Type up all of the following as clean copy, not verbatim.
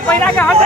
पहिला के हट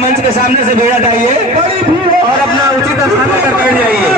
मंच के सामने से भीड़ हटाइए और अपना उचित स्थान पर बैठ जाइए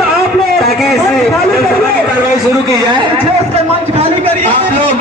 ताकि सभा की कार्रवाई शुरू की जाए। मंच खाली करिए। आप लोग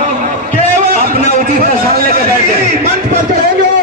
केवल अपना उचित स्थान लेकर बैठ जाइए। मंच पर चढ़ेंगे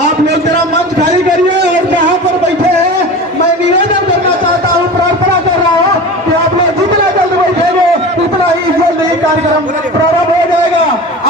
आप लोग, जरा मंच खाली करिए और जहाँ पर बैठे हैं मैं निवेदन करना चाहता हूँ, प्रार्थना कर रहा हूँ कि आप लोग जितना जल्द बैठेंगे उतना ही जल्द ही कार्यक्रम प्रारंभ हो जाएगा।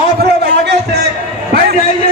आप लोग आगे से बैठ जाइए।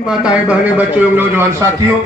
माताएं, बहनें, बच्चों, नौजवान साथियों,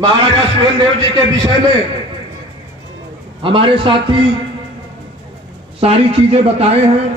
महाराजा सुहेलदेव जी के विषय में हमारे साथी सारी चीजें बताए हैं।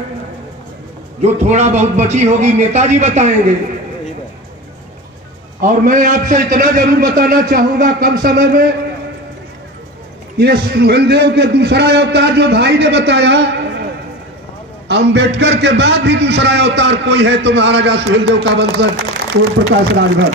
जो थोड़ा बहुत बची होगी नेताजी बताएंगे। और मैं आपसे इतना जरूर बताना चाहूंगा कम समय में, ये सुहेलदेव के दूसरा अवतार जो भाई ने बताया, अंबेडकर के बाद भी दूसरा अवतार कोई है तो महाराजा सुहेलदेव का वंशज ओम प्रकाश राजभर।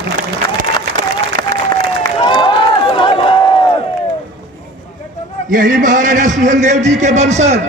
यही महाराजा सुहेलदेव जी के वंशज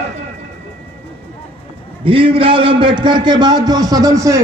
भीमराव अंबेडकर के बाद जो सदन से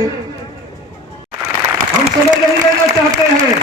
हम समय नहीं लेना चाहते हैं,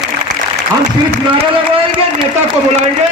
हम सिर्फ नारा लगवाएंगे, नेता को बुलाएंगे,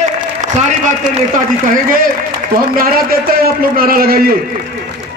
सारी बातें नेताजी कहेंगे तो हम नारा देते हैं, आप लोग नारा लगाइए।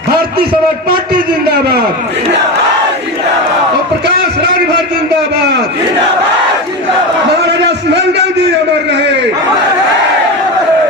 भारतीय समाज पार्टी जिंदाबाद, और प्रकाश राजभर जिंदाबाद, महाराजा सुहेलदेव जी अमर रहे,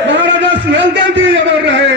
महाराजा सुहेलदेव जी अमर रहे।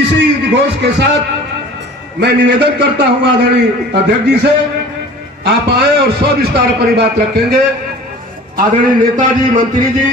इसी उद्घोष के साथ मैं निवेदन करता हूं आदरणीय अध्यक्ष जी से, आप आए और सविस्तार पर बात रखेंगे। आदरणीय नेताजी, मंत्री जी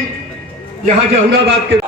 यहाँ जहुराबाद के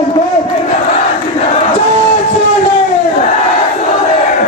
राज बोल जय शिवने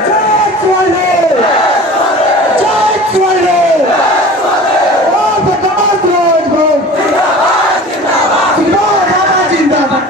जय शिवने जय शिवने ओम प्रकाश राज बोल जिंदाबाद जिंदाबाद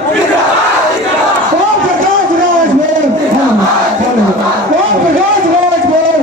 ओम प्रकाश राज बोल ओम प्रकाश राज बोल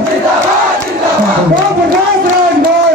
ओम प्रकाश राज बोल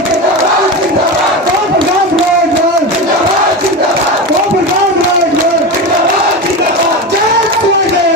ओम प्रकाश राज बोल ओम प्रकाश राज बोल जय शिवने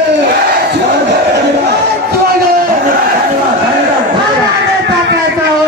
हमारा नेता कैसा हो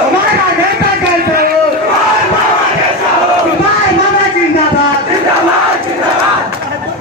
हमारा नेता कैसा हो भाई मामा जिंदाबाद धन्यवाद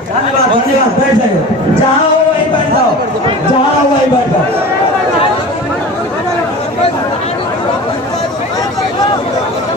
धन्यवाद बैठ जाइए जहाँ हो वहीं बैठ जाओ जहाँ हो वहीं बैठ जाओ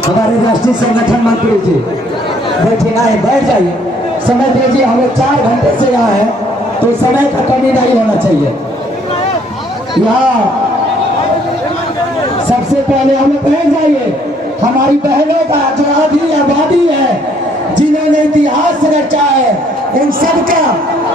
हमारे राष्ट्रीय संगठन मंत्री जी बैठे आए बैठ जाइए समय दीजिए हम लोग 4 घंटे से यहाँ है तो समय का कमी नहीं होना चाहिए यहाँ सबसे पहले हम लोग बैठ जाइए हमारी बहनों का जो आधी आबादी है जिन्होंने इतिहास रचा है उन सबका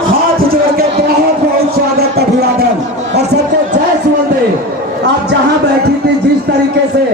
हाथ जोड़ के बहुत बहुत स्वागत अभिवादन और सबको जय सुवंदे। आप जहां बैठी थी जिस तरीके से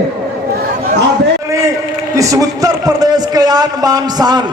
आप इस उत्तर प्रदेश के आन बान शान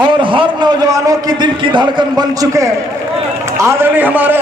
और हर नौजवानों की दिल की धड़कन बन चुके आदरणीय हमारे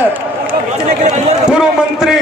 पूर्व मंत्री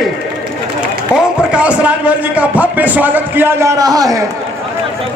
ओम प्रकाश राजभर जी का भव्य स्वागत किया जा रहा है।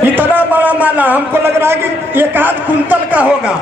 इतना बड़ा माला हमको लग रहा है कि 1 कुंतल का होगा।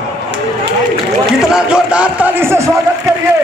इतना जोरदार ताली से स्वागत करिए।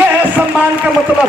यह है सम्मान का मतलब।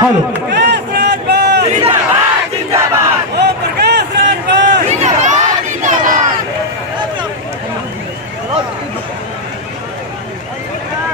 हेलो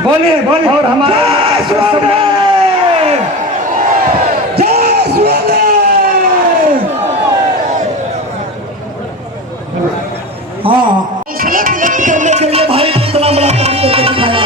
बोलिए बोलिए और हमारा हाँ करने के लिए भाई इतना बड़ा काम करके दिखाया।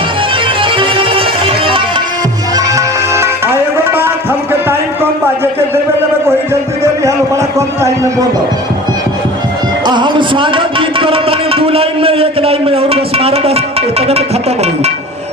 एगो बात हमके टाइम कम बाजे के देवे कोई जल्दी देवी हम बड़ा कम टाइम में बोलो। हम स्वागत गीत करो तनी 2 लाइन में 1 लाइन में और बस मारा बस इतना तो खत्म हो गई।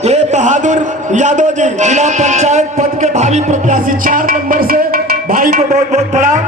ये बहादुर यादव जी जिला पंचायत पद के भावी प्रत्याशी 4 नंबर से भाई को बहुत बहुत प्रणाम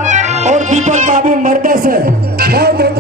और दीपक बाबू मर्दा से बहुत बहुत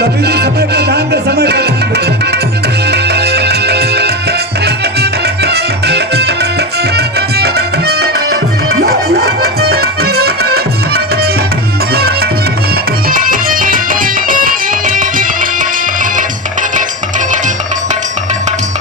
कभी भी समय का ध्यान दे समय का ध्यान दे।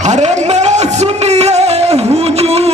अरे मेरा सुनिए हुजूर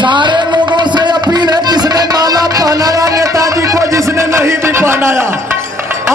सारे लोगों से अपील है जिसने माला पहनाया नेताजी को जिसने नहीं भी पहनाया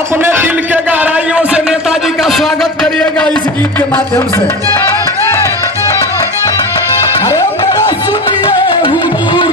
अपने दिल के गहराइयों से नेताजी का स्वागत करिएगा इस गीत के माध्यम से। अरे मेरा सुनिए हुजूर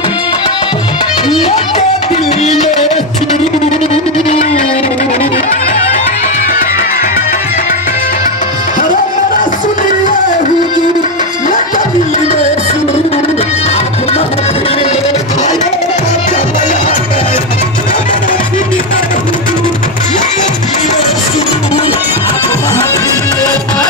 ये के दिल में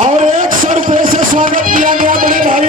और 100 रुपये से स्वागत किया गया बड़े भाई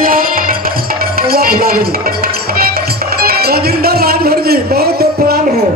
राजेंद्र राजभर जी बहुत बहुत प्रणाम हो।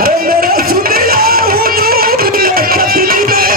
अरे मेरा सुनिया हुजूर ये कतली में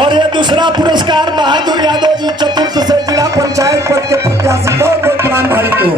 और ये दूसरा पुरस्कार बहादुर यादव जी चतुर्थ से जिला पंचायत पद के प्रत्याशी बहुत बहुत प्रणाम भाई को।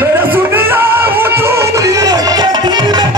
मेरा सुनिया हुजूर ये कतली में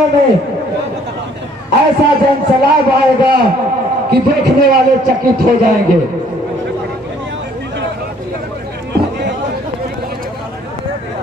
जिलों में ऐसा जनसैलाब आएगा कि देखने वाले चकित हो जाएंगे।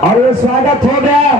और ये स्वागत हो गया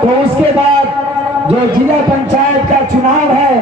तो उसके बाद जो जिला पंचायत का चुनाव है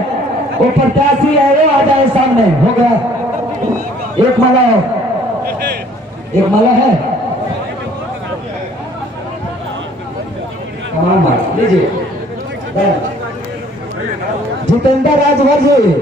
वो प्रत्याशी है वो आ जाए सामने। हो गया एक माला है लीजिए। जितेंद्र राजभर जी,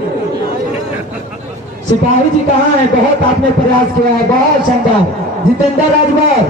सिपाही जी कहाँ है? बहुत आपने प्रयास किया है, बहुत शानदार। जितेंद्र राजभर,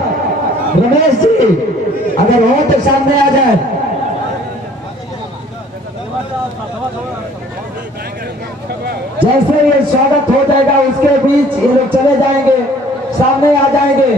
रमेश जी अगर हो तो सामने आ जाए। जैसे ये स्वागत हो जाएगा उसके बीच ये लोग चले जाएंगे, सामने आ जाएंगे।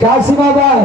कासिमाबाद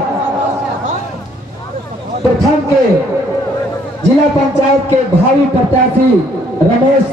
प्रथम के जिला पंचायत के भावी प्रत्याशी रमेश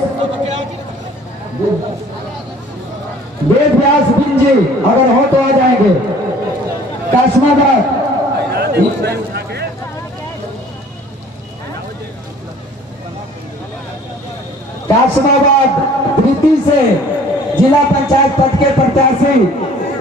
वेद व्यास बिन जी अगर हो तो आ जाएंगे। कासिमाबाद प्रीति से जिला पंचायत पद के प्रत्याशी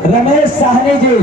रमेश साहनी जी,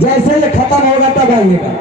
जैसे ये खत्म होगा तब आइएगा।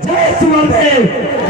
जय सुवरदेव,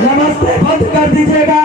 नमस्ते बंद कर दीजिएगा,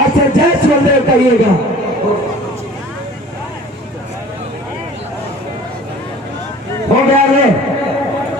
आज से जय सुवरदेव कहिएगा। हो गया रे,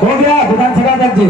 हो गया विधानसभा अध्यक्ष जी,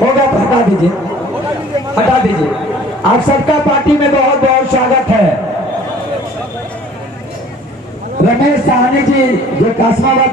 हो गया तो हटा दीजिए, हटा दीजिए। आप सबका पार्टी में बहुत बहुत स्वागत है। रमेश साहनी जी जो कासिमाबाद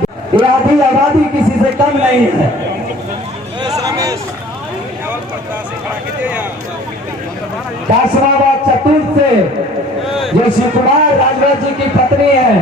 आबादी किसी से कम नहीं है। कासिमाबाद चतुर्थ से जो शिव कुमार राजभर जी की पत्नी है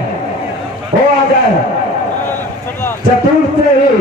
वो आ जाए। चतुर्थ से ही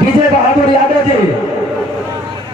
विजय बहादुर यादव जी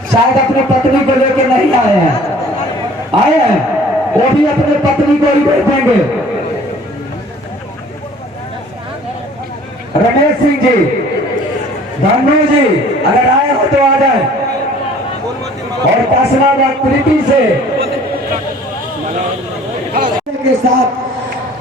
शायद अपनी पत्नी को लेकर नहीं आए हैं, आए हैं वो भी अपनी पत्नी को ही भेजेंगे। रमेश सिंह जी, धनु जी अगर आए हो तो आ जाए। और कासिमाबाद प्रीति से के साथ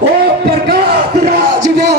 ओ प्रकाश राजभर,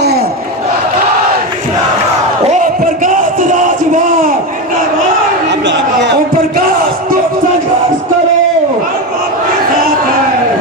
ओ प्रकाश राजभर, ओ प्रकाश तुम संघर्ष करो।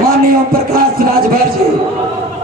माननीय ओम प्रकाश राजभर जी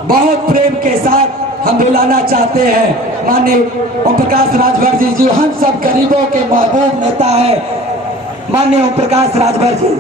बहुत प्रेम के साथ हम बुलाना चाहते हैं। माननीय ओम प्रकाश राजभर जी जो हम सब गरीबों के महबूब नेता है, माननीय ओम प्रकाश राजभर जी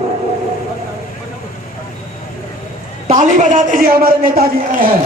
ताली बजा दीजिए। हमारे नेताजी आए हैं,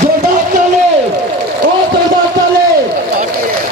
जोरदार ताली, और जोरदार ताली,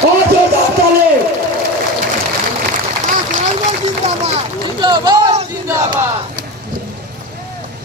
और जोरदार ताली।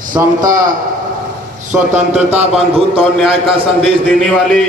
समता, स्वतंत्रता, बंधुत्व और न्याय का संदेश देने वाले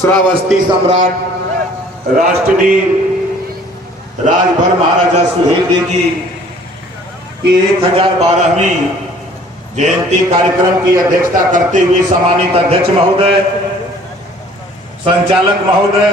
श्रावस्ती सम्राट राष्ट्रवीर राजभर महाराजा सुहेल देव जी की 1012वीं जयंती कार्यक्रम की अध्यक्षता करते हुए सम्मानित अध्यक्ष महोदय, संचालक महोदय,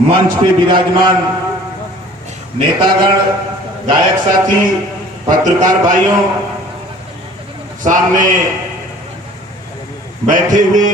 मंच पे विराजमान नेतागण, गायक साथी, पत्रकार भाइयों, सामने बैठे हुए,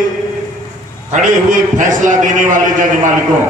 खड़े हुए फैसला देने वाले जज मालिकों,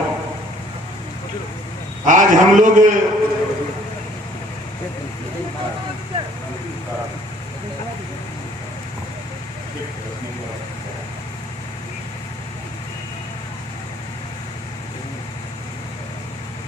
आज हम लोग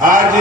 आज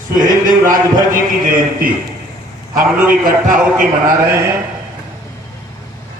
सुहेल देव राजभर जी की जयंती हम लोग इकट्ठा होकर मना रहे हैं।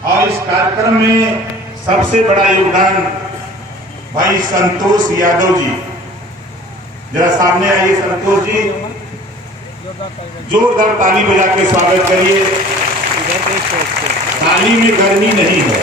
और इस कार्यक्रम में सबसे बड़ा योगदान भाई संतोष यादव जी, जरा सामने आइए संतोष जी, जोरदार ताली बजा के स्वागत करिए। ताली में गर्मी नहीं है।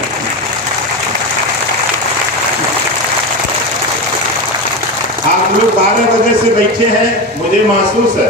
आप लोग 12 बजे से बैठे हैं, मुझे महसूस है,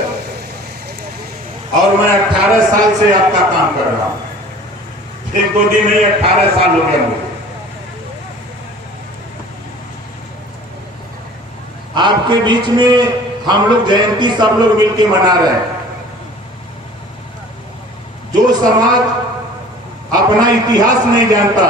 और मैं 18 साल से आपका काम कर रहा हूं। एक दो दिन नहीं, 18 साल हो गया मुझे। आपके बीच में हम लोग जयंती सब लोग मिलकर मना रहे हैं। जो समाज अपना इतिहास नहीं जानता,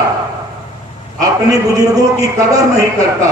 अपने बुजुर्गों की कदर नहीं करता,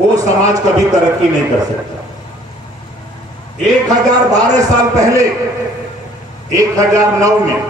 वो समाज कभी तरक्की नहीं कर सकता। 1012 साल पहले 1009 में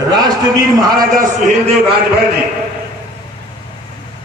राष्ट्रवीर महाराजा सुहेलदेव राजभर जी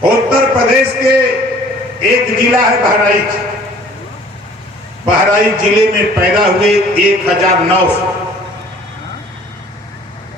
उत्तर प्रदेश के एक जिला है बहराइच, बहराइच जिले में पैदा हुए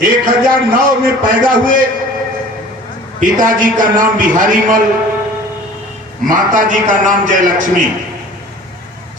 1009 में पैदा हुए। पिताजी का नाम बिहारी मल, माताजी का नाम जयलक्ष्मी।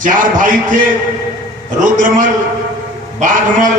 4 भाई थे, रुद्रमल, बाघमल,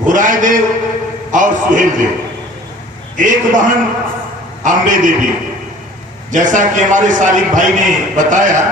भुरायदेव और सुहेलदेव। एक बहन अम्बे देवी। जैसा कि हमारे सालिक भाई ने बताया,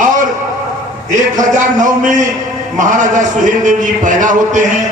और 1009 में महाराजा सुहेलदेव जी पैदा होते हैं।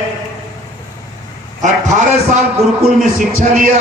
18 साल गुरुकुल में शिक्षा लिया।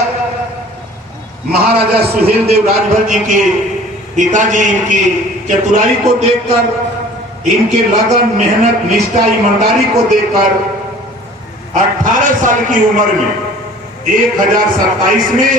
महाराजा सुहेलदेव राजभर जी के पिताजी इनकी चतुराई को देखकर, इनके लगन, मेहनत, निष्ठा, ईमानदारी को देखकर 18 साल की उम्र में 1027 में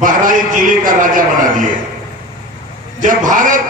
बहराइच जिले का राजा बना दिए। जब भारत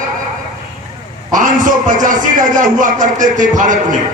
585 राजा हुआ करते थे भारत में,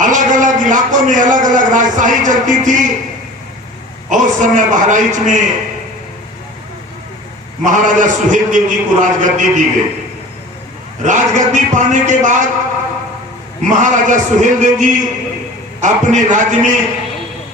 अलग अलग इलाकों में अलग अलग राजशाही चलती थी, और उस समय बहराइच में महाराजा सुहेलदेव जी को राजगद्दी दी गई। राजगद्दी पाने के बाद महाराजा सुहेलदेव जी अपने राज्य में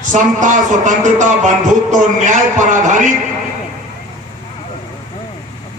समता, स्वतंत्रता, बंधुत्व और न्याय पर आधारित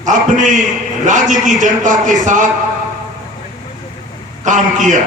अपने राज्य की जनता के साथ काम किया।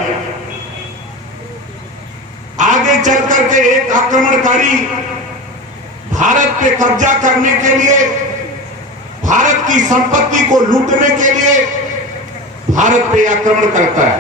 आगे चल करके एक आक्रमणकारी भारत पे कब्जा करने के लिए, भारत की संपत्ति को लूटने के लिए भारत पे आक्रमण करता है।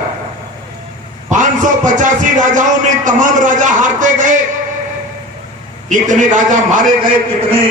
585 राजाओं में तमाम राजा हारते गए, कितने राजा मारे गए, कितने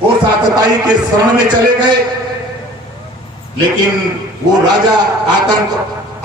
वो आतताई के शरण में चले गए। लेकिन वो राजा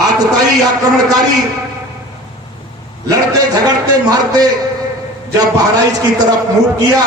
आतताई आक्रमणकारी लड़ते झगड़ते मारते जब बहराइच की तरफ मूव किया,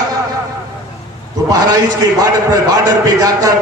तो बहराइच के बॉर्डर पे जाकर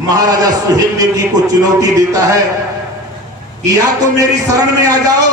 महाराजा सुहेलदेव जी को चुनौती देता है कि या तो मेरी शरण में आ जाओ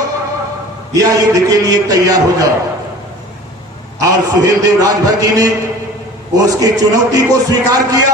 या युद्ध के लिए तैयार हो जाओ। और सुहेलदेव राजभर जी ने उसकी चुनौती को स्वीकार किया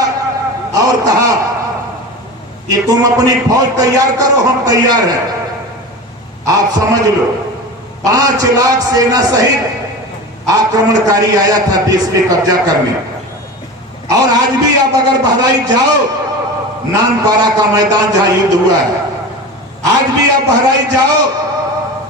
और कहा कि तुम अपनी फौज तैयार करो, हम तैयार हैं। आप समझ लो, 5 लाख सेना सहित आक्रमणकारी आया था देश में कब्जा करने। और आज भी आप अगर बहराइच जाओ, नानपारा का मैदान जहां युद्ध हुआ है, आज भी आप बहराइच जाओ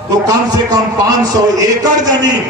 तो कम से कम 500 एकड़ जमीन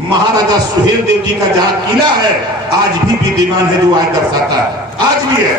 महाराजा सुहेलदेव जी का जहां किला है, आज भी विद्यमान है, जो आज दर्शाता है, आज भी है।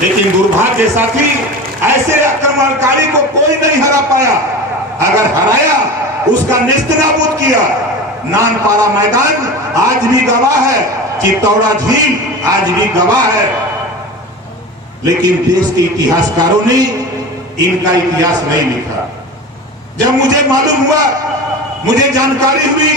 लेकिन दुर्भाग्य साथी, ऐसे आक्रमणकारी को कोई नहीं हरा पाया। अगर हराया, उसका नेस्तनाबूद किया। नानपारा मैदान आज भी गवाह है, चित्तौरा झील आज भी गवाह है। लेकिन देश के इतिहासकारों ने इनका इतिहास नहीं लिखा। जब मुझे मालूम हुआ, मुझे जानकारी हुई,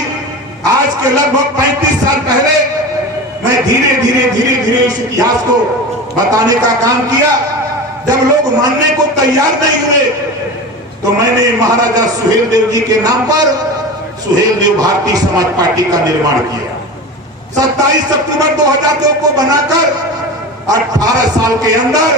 आज के लगभग 35 साल पहले मैं धीरे धीरे इस इतिहास को बताने का काम किया। जब लोग मानने को तैयार नहीं हुए, तो मैंने महाराजा सुहेलदेव जी के नाम पर सुहेलदेव भारतीय समाज पार्टी का निर्माण किया। 27 अक्टूबर 2002 को बनाकर 18 साल के अंदर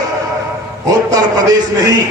उत्तर प्रदेश नहीं,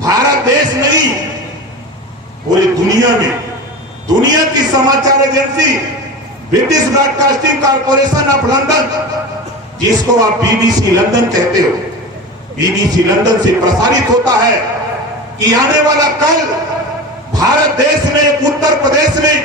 भारत देश नहीं, पूरी दुनिया में, दुनिया की समाचार agency British broadcasting corporation of London, जिसको आप बीबीसी लंदन कहते हो, बीबीसी लंदन से प्रसारित होता है कि आने वाला कल भारत देश में, उत्तर प्रदेश में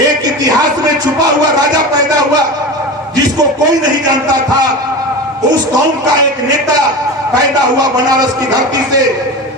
एक इतिहास में छुपा हुआ राजा पैदा हुआ, जिसको कोई नहीं जानता था। उस कौम का एक नेता पैदा हुआ बनारस की धरती से।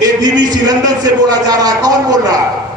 ये बीबीसी लंदन से बोला जा रहा है। कौन बोल रहा है?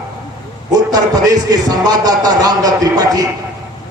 उत्तर प्रदेश के संवाददाता रामदत्त त्रिपाठी।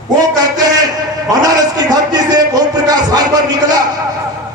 वो कहते हैं बनारस की धरती से ओम प्रकाश प्रकाश राजभर निकला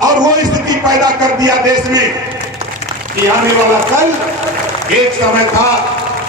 और वो स्थिति पैदा कर दिया देश में कि आने वाला कल एक समय था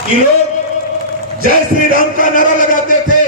कि लोग जय श्री राम का नारा लगाते थे।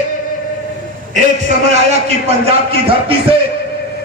एक समय आया कि पंजाब की धरती से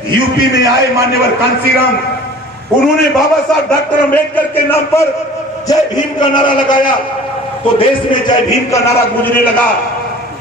यूपी में आए मान्यवर कांसीराम, उन्होंने बाबा साहब डॉक्टर अम्बेडकर के नाम पर जय भीम का नारा लगाया, तो देश में जय भीम का नारा गूंजने लगा।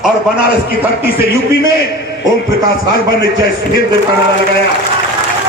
और बनारस की धरती से यूपी में ओम प्रकाश राजभर ने जय सुहेल देव का नारा लगाया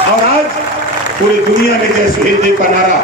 और आज पूरी दुनिया में जय सुहेल देव का नारा।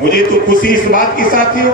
मुझे तो खुशी इस बात की साथियों,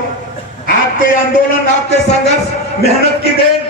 आपके आंदोलन, आपके संघर्ष, मेहनत की देन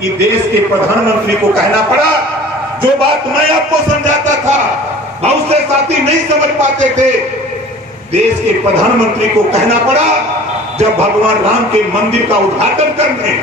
कि देश के प्रधानमंत्री को कहना पड़ा जो बात मैं आपको समझाता था, बहुत से साथी नहीं समझ पाते थे। देश के प्रधानमंत्री को कहना पड़ा जब भगवान राम के मंदिर का उद्घाटन करने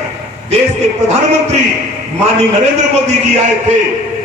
देश के प्रधानमंत्री माननीय नरेंद्र मोदी जी आए थे,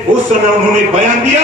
उस समय उन्होंने बयान दिया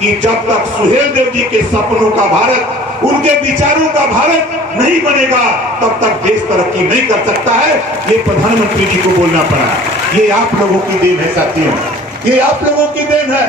कि जब तक सुहेल देव जी के सपनों का भारत, उनके विचारों का भारत नहीं बनेगा तब तक देश तरक्की नहीं कर सकता है। ये प्रधानमंत्री जी को बोलना पड़ा। ये आप लोगों की देन है साथियों, ये आप लोगों की देन है।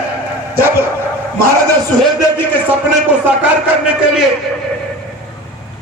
जब महाराजा सुहेल देव जी के सपने को साकार करने के लिए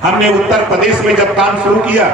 हमने उत्तर प्रदेश में जब काम शुरू किया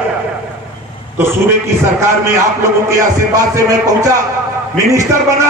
तो सूबे की सरकार में आप लोगों के आशीर्वाद से मैं पहुंचा, मिनिस्टर बना,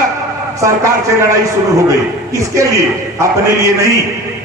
सरकार से लड़ाई शुरू हो गई। किसके लिए? अपने लिए नहीं,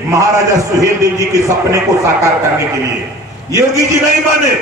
महाराजा सुहेल देव जी के सपने को साकार करने के लिए। योगी जी नहीं माने,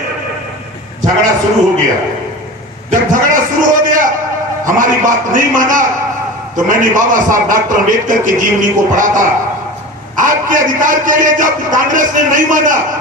झगड़ा शुरू हो गया। जब झगड़ा शुरू हो गया, हमारी बात नहीं माना, तो मैंने बाबा साहब डॉक्टर अम्बेडकर की जीवनी को पढ़ा था। आपके अधिकार के लिए जब कांग्रेस ने नहीं माना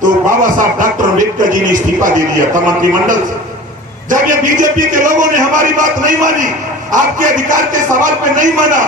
तो बाबा साहब डॉक्टर अम्बेडकर जी ने इस्तीफा दे दिया था मंत्रिमंडल से। जब ये बीजेपी के लोगों ने हमारी बात नहीं मानी, आपके अधिकार के सवाल पे नहीं माना,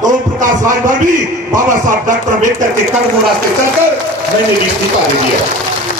तो ओम प्रकाश राजभर भी बाबा साहब डॉक्टर अम्बेडकर के कर्म रास्ते चलकर मैंने भी इस्तीफा दे दिया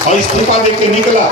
और इस्तीफा देके निकला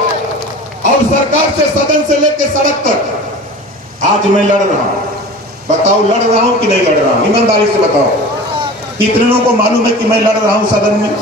और सरकार से, सदन से लेकर सड़क तक आज मैं लड़ रहा हूं। बताओ लड़ रहा हूं कि नहीं लड़ रहा हूं? ईमानदारी से बताओ। कितने लोगों को मालूम है कि मैं लड़ रहा हूं सदन में?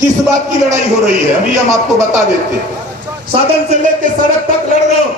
किस बात की लड़ाई हो रही है अभी हम आपको बता देते हैं। सदन से लेकर सड़क तक लड़ रहा हूं।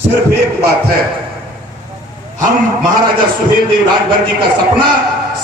सिर्फ एक बात है, हम महाराजा सुहेल देव राजभर जी का सपना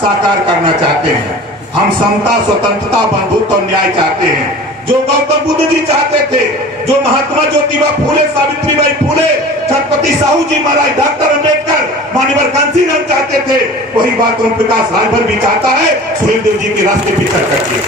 साकार करना चाहते हैं। हम समता, स्वतंत्रता, बंधुत्व और न्याय चाहते हैं, जो गौतम बुद्ध जी चाहते थे, जो महात्मा ज्योतिबा फूले, सावित्रीबाई फूले, छत्रपति साहू जी महाराज, डॉक्टर अम्बेडकर, मान्यवर कांसीराम चाहते थे, वही बात ओम प्रकाश राजभर भी चाहता है। सुहेल देव जी के रास्ते पे चल करके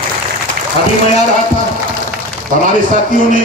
अभी मैं आ रहा था, हमारे साथियों ने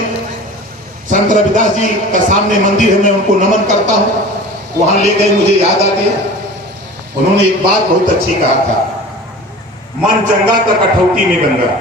संत रविदास जी का सामने मंदिर है, मैं उनको नमन करता हूं, वहां ले गए, मुझे याद आ गया। उन्होंने एक बात बहुत अच्छी कहा था, मन चंगा तो कठौती में गंगा।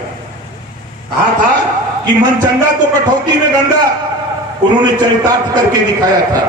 कहा था कि मन चंगा तो कठौती में गंगा, उन्होंने चरितार्थ करके दिखाया था।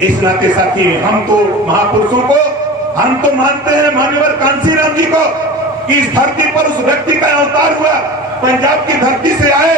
इस नाते साथी हम तो महापुरुषों को, हम तो मानते हैं मान्यवर कांसीराम जी को कि इस धरती पर उस व्यक्ति का अवतार हुआ, पंजाब की धरती से आए।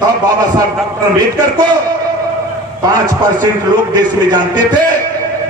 तब बाबा साहब डॉक्टर अम्बेडकर को 5% लोग देश में जानते थे,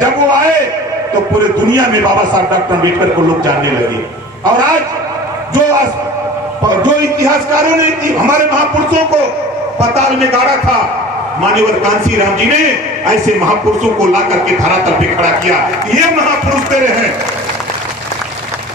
जब वो आए तो पूरे दुनिया में बाबा साहब डॉक्टर अम्बेडकर को लोग जानने लगे। और आज जो इतिहासकारों ने हमारे महापुरुषों को पताल में गाड़ा था, मान्यवर कांसीराम जी ने ऐसे महापुरुषों को ला करके धरातल पे खड़ा किया। ये महापुरुष तेरे हैं।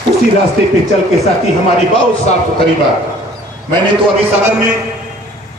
उसी रास्ते पे चल के साथी हमारी बहुत साफ सुथरी बात। मैंने तो अभी सदन में,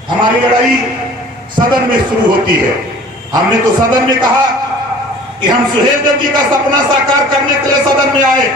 हमारी लड़ाई सदन में शुरू होती है। हमने तो सदन में कहा कि हम सुहेल देव जी का सपना साकार करने के लिए सदन में आए,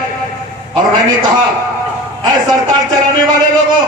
और मैंने कहा ऐ सरकार चलाने वाले लोगों,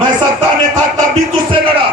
मैं सत्ता में था तब भी तुझसे लड़ा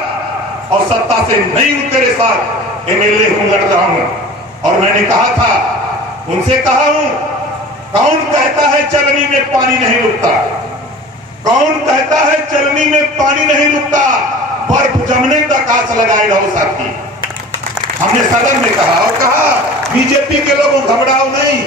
और सत्ता से नहीं हूं, तेरे साथ एमएलए हूं, लड़ रहा हूं। और मैंने कहा था, उनसे कहा हूं, कौन कहता है चलनी में पानी नहीं रुकता? कौन कहता है चलनी में पानी नहीं रुकता? बर्फ जमने तक आस लगाए रहो साथी। हमने सदन में कहा और कहा बीजेपी के लोगों घबराओ नहीं,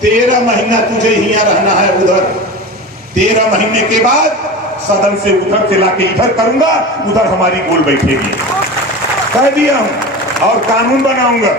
13 महीना तुझे यहाँ रहना है उधर। 13 महीने के बाद सदन से उधर से लाके इधर करूंगा, उधर हमारी गोल बैठेगी, कह दिया हूं। और कानून बनाऊंगा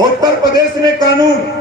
उत्तर प्रदेश में, कानून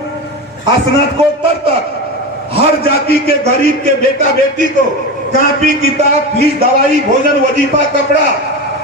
स्नातकोत्तर तक हर जाति के गरीब के बेटा बेटी को कॉपी, किताब, फीस, दवाई, भोजन, वजीफा, कपड़ा,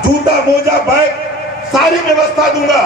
जूता, मोजा, बैग, सारी व्यवस्था दूंगा।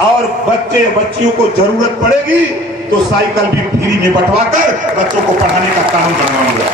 और बच्चे बच्चियों को जरूरत पड़ेगी तो साइकिल भी फ्री में बंटवाकर बच्चों को पढ़ाने का कानून बनवाऊंगा।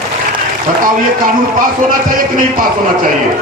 बताओ ये कानून पास होना चाहिए कि नहीं पास होना चाहिए?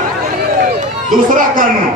दूसरा कानून,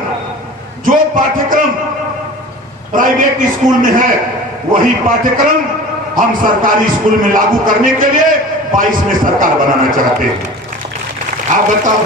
जो पाठ्यक्रम प्राइवेट स्कूल में है वही पाठ्यक्रम हम सरकारी स्कूल में लागू करने के लिए 22 में सरकार बनाना चाहते हैं। आप बताओ,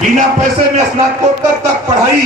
बिना पैसे में स्नातकोत्तर तक पढ़ाई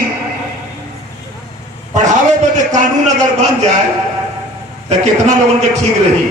पढ़ावे बदे कानून अगर बन जाए तो कितना लोगों के ठीक रही?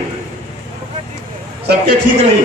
सबके ठीक रही।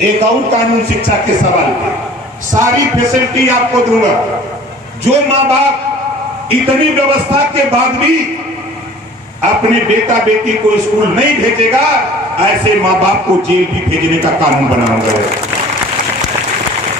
एक और कानून शिक्षा के सवाल पे सारी फैसिलिटी आपको दूंगा। जो माँ बाप इतनी व्यवस्था के बाद भी अपने बेटा बेटी को स्कूल नहीं भेजेगा, ऐसे माँ बाप को जेल भी भेजने का कानून बनाऊंगा।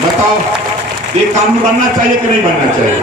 बताओ ये कानून बनना चाहिए कि नहीं बनना चाहिए?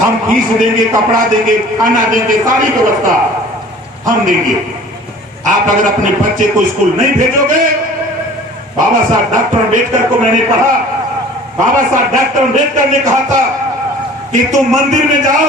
हम फीस देंगे, कपड़ा देंगे, खाना देंगे, सारी व्यवस्था हम देंगे। आप अगर अपने बच्चे को स्कूल नहीं भेजोगे, बाबा साहब डॉक्टर अम्बेडकर को मैंने पढ़ा, बाबा साहब डॉक्टर अम्बेडकर ने कहा था कि तुम मंदिर में जाओ,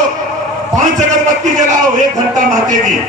5 अगरबत्ती जलाओ, 1 घंटा महकेगी,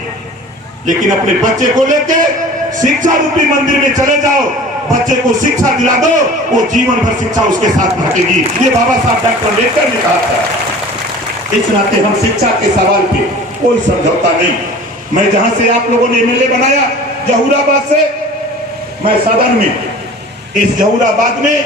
लेकिन अपने बच्चे को लेके शिक्षा रूपी मंदिर में चले जाओ, बच्चे को शिक्षा दिला दो, वो जीवन भर शिक्षा उसके साथ महकेगी। ये बाबा साहब डॉक्टर अम्बेडकर ने कहा था। इस नाते हम शिक्षा के सवाल पे कोई समझौता नहीं। मैं जहां से आप लोगों ने एमएलए बनाया जहूराबाद से, मैं सदन में इस जहूराबाद में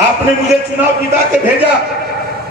आपने मुझे चुनाव जिता के भेजा।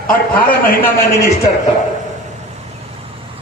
18 महीना मैं मिनिस्टर था।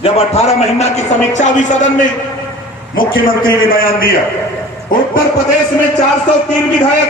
जब 18 महीना की समीक्षा हुई सदन में, मुख्यमंत्री ने बयान दिया उत्तर प्रदेश में 403 विधायक,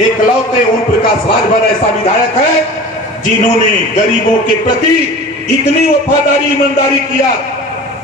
एकलौते ओम प्रकाश राजभर ऐसा विधायक है जिन्होंने गरीबों के प्रति इतनी वफादारी ईमानदारी किया।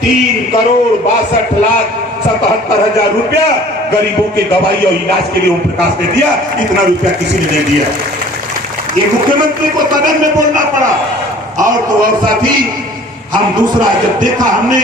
3,62,77,000 रुपया गरीबों के दवाई और इलाज के लिए ओम प्रकाश ने दिया। इतना रुपया किसी ने नहीं दिया। ये मुख्यमंत्री को सदन में बोलना पड़ा। और तो और साथी, हम दूसरा जब देखा हमने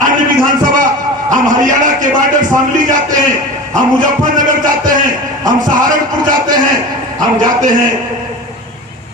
अन्य विधानसभा, हम हरियाणा के बॉर्डर शामली जाते हैं, हम मुजफ्फरनगर जाते हैं, हम सहारनपुर जाते हैं, हम जाते हैं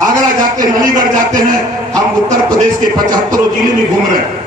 आगरा जाते हैं, अलीगढ़ जाते हैं, हम उत्तर प्रदेश के 75 जिले में घूम रहे हैं।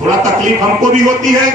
थोड़ा तकलीफ हमको भी होती है,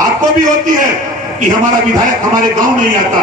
आपको भी होती है कि हमारा विधायक हमारे गांव नहीं आता।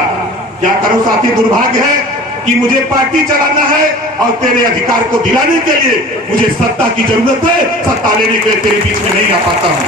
क्या करो साथी, दुर्भाग्य है कि मुझे पार्टी चलाना है और तेरे अधिकार को दिलाने के लिए मुझे सत्ता की जरूरत है। सत्ता लेने के लिए तेरे बीच में नहीं आ पाता हूं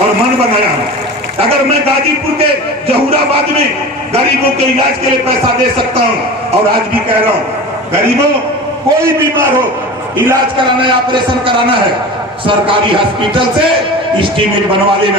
और मन बनाया हूं। अगर मैं गाजीपुर के जहूराबाद में गरीबों के इलाज के लिए पैसा दे सकता हूं, और आज भी कह रहा हूं, गरीबों कोई बीमार हो, इलाज कराना है, ऑपरेशन कराना है, सरकारी हॉस्पिटल से एस्टीमेट बनवा लेना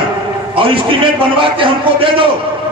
और एस्टीमेट बनवा के हमको दे दो।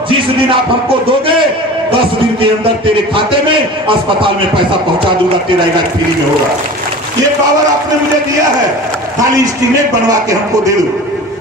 जिस दिन आप हमको दोगे 10 दिन के अंदर तेरे खाते में अस्पताल में पैसा पहुंचा दूंगा, तेरा इलाज फ्री में होगा। ये पावर आपने मुझे दिया है, खाली एस्टीमेट बनवा के हमको दे दो।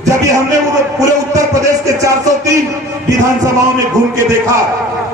जब ये हमने पूरे उत्तर प्रदेश के 403 विधानसभाओं में घूम के देखा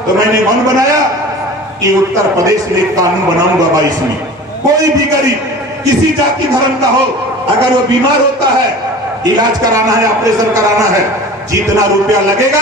तो मैंने मन बनाया कि उत्तर प्रदेश में एक कानून बनाऊंगा 22 में। कोई भी गरीब किसी जाति धर्म का हो, अगर वो बीमार होता है, इलाज कराना है, ऑपरेशन कराना है, जितना रुपया लगेगा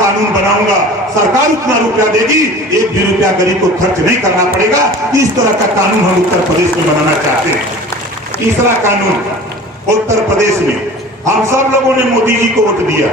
कानून बनाऊंगा, सरकार उतना रुपया देगी, 1 भी रुपया गरीब को खर्च नहीं करना पड़ेगा। इस तरह का कानून हम उत्तर प्रदेश में बनाना चाहते हैं। तीसरा कानून, उत्तर प्रदेश में हम सब लोगों ने मोदी जी को वोट दिया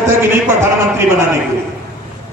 था कि नहीं प्रधानमंत्री बनाने के लिए?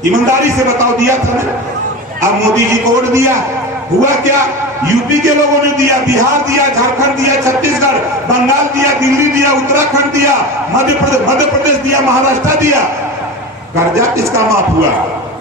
ईमानदारी से बताओ, दिया था ना? अब मोदी जी को वोट दिया, हुआ क्या? यूपी के लोगों ने दिया, बिहार दिया, झारखंड दिया, छत्तीसगढ़, बंगाल दिया, दिल्ली दिया, उत्तराखंड दिया, मध्य प्रदेश दिया, महाराष्ट्र दिया। कर्जा किसका माफ हुआ?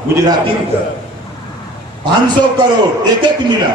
गुजराती का 500 करोड़ एक मिला।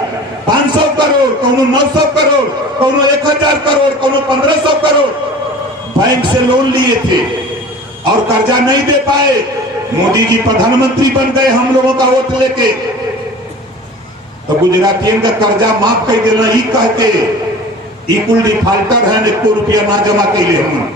500 करोड़, कोनो 900 करोड़, कोनो 1000 करोड़, कोनो 1500 करोड़ बैंक से लोन लिए थे और कर्जा नहीं दे पाए। मोदी जी प्रधानमंत्री बन गए हम लोगों का वोट लेके, तो गुजरातियों का कर्जा माफ कर देना ही कह के इक्वल डिफाल्टर है, 1 रुपया ना जमा कैले हम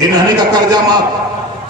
इन्होंने का कर्जा माफ।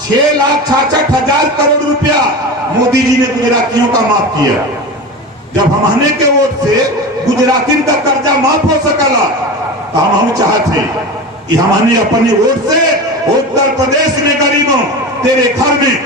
6,66,000 करोड़ रुपया मोदी जी ने गुजरातियों का माफ किया। जब हमने के वोट से गुजरातियों का कर्जा माफ हो सकला तो हम चाहते कि हमने अपने वोट से उत्तर प्रदेश में गरीबों, तेरे घर में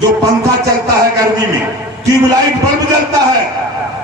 जो पंखा चलता है गर्मी में, ट्यूबलाइट बल्ब जलता है,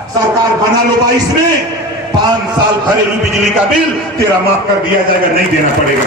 सरकार बना लो 22 में 5 साल घरेलू बिजली का बिल तेरा माफ कर दिया जाएगा, नहीं देना पड़ेगा।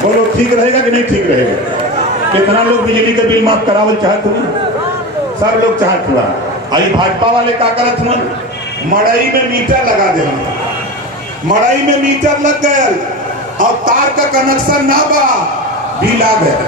बोलो ठीक रहेगा कि नहीं ठीक रहेगा? कितना लोग बिजली का बिल माफ करावल चाहत हुए? सब लोग चाहत हुआ। आई भाजपा वाले का करत हुए, मड़ई में मीटर लगा दे, मड़ई में मीटर लग गए और तार का कनेक्शन ना बा, बिल आ गया,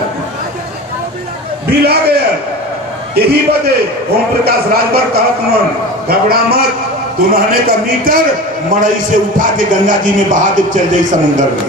बिल आ गया। यही बदे ओम प्रकाश राजभर कहत मन घबरा मत, तुम्हारे का मीटर मड़ई से उठा के गंगा जी में बहा दे, चल जाई समुंदर में।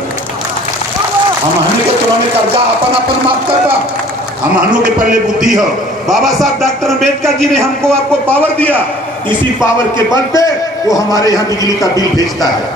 हमने के तुम्हारे कर्जा अपन अपन माफ करवा, हम के पहले बुद्धि हो। बाबा साहब डॉक्टर अम्बेडकर जी ने हमको आपको पावर दिया, इसी पावर के बल पे वो हमारे यहाँ बिजली का बिल भेजता है।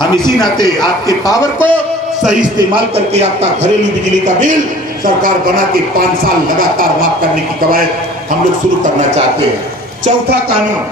हम इसी नाते आपके पावर को सही इस्तेमाल करके आपका घरेलू बिजली का बिल सरकार बना के 5 साल लगातार माफ करने की कवायद हम लोग शुरू करना चाहते हैं। चौथा कानून,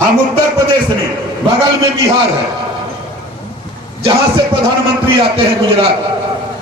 हम उत्तर प्रदेश में, बगल में बिहार है, जहां से प्रधानमंत्री आते हैं गुजरात,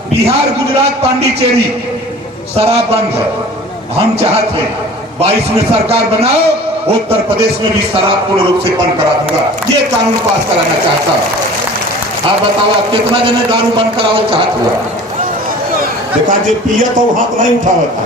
बिहार गुजरात पांडिचेरी शराब बंद है। हम चाहते हैं 22 में सरकार बनाओ, उत्तर प्रदेश में भी शराब पूर्ण रूप से बंद करा दूंगा, ये कानून पास कराना चाहता हूं। आप बताओ आप कितना जने दारू बंद कराओ चाहत हुआ? देखा जो पिया तो हाथ नहीं उठावता।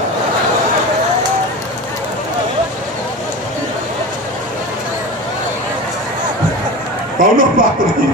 कौनो बात नहीं,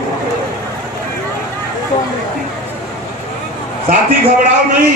साथी घबराओ नहीं।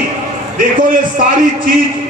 देखो ये सारी चीज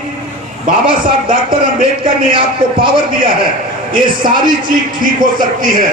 बाबा साहब डॉक्टर अंबेडकर ने आपको पावर दिया है, ये सारी चीज ठीक हो सकती है।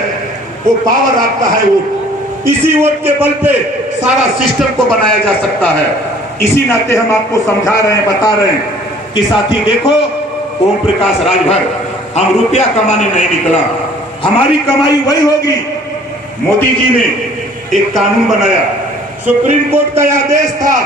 वो पावर आपका है वोट, इसी वोट के बल पे सारा सिस्टम को बनाया जा सकता है। इसी नाते हम आपको समझा रहे हैं, बता रहे हैं कि साथी देखो ओम प्रकाश राजभर, हम रुपया कमाने नहीं निकला, हमारी कमाई वही होगी। मोदी जी ने एक कानून बनाया, सुप्रीम कोर्ट का आदेश था,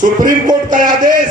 सुप्रीम कोर्ट का आदेश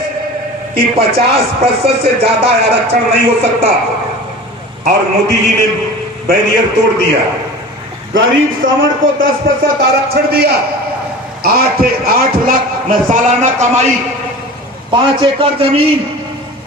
कि 50% से ज्यादा आरक्षण नहीं हो सकता, और मोदी जी ने बैरियर तोड़ दिया। गरीब श्रमण को 10% आरक्षण दिया। 8 लाख में सालाना कमाई, 5 एकड़ जमीन,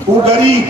वो गरीब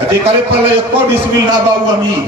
करे पर डिसमिल ना बाबू अमीर।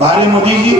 भाई मोदी जी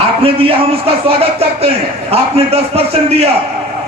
आपने दिया, हम उसका स्वागत करते हैं। आपने 10% दिया,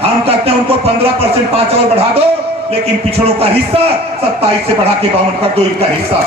हम कहते हैं उनको 15% 5 और बढ़ा दो, लेकिन पिछड़ों का हिस्सा 27 से बढ़ा के 52 कर दो, इनका हिस्सा।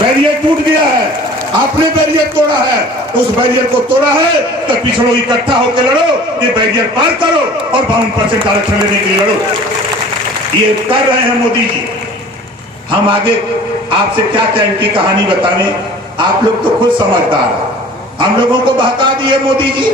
बैरियर टूट गया है, आपने बैरियर तोड़ा है, उस बैरियर को तोड़ा है तो पिछड़ों इकट्ठा होकर लड़ो, ये बैरियर पार करो और 52% आरक्षण लेने के लिए लड़ो। ये कर रहे हैं मोदी जी। हम आगे आपसे क्या क्या इनकी कहानी बताने, आप लोग तो खुद समझदार। हम लोगों को बहका दिए मोदी जी,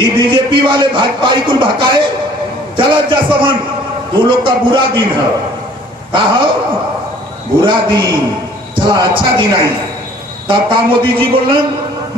ये बीजेपी वाले भाजपाई को बहकाए। चलो जसवन तू लोग का बुरा दिन है, कहा बुरा दिन, चला अच्छा दिन आई। तब का मोदी जी बोला,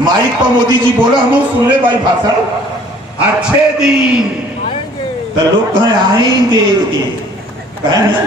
माइक पर मोदी जी बोला, हम सुन ले भाई भाषण, अच्छे दिन तो लोग कहें आएंगे, कहें ना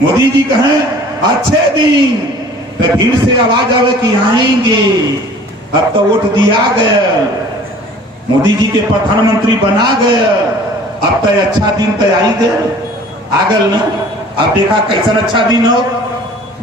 मोदी जी कहें अच्छे दिन, तो भीड़ से आवाज आवे कि आएंगे। अब तो वोट दिया गया, मोदी जी के प्रधानमंत्री बना गया, अब तो अच्छा दिन तो आई गया, आगल ना। अब देखा कैसा अच्छा दिन हो,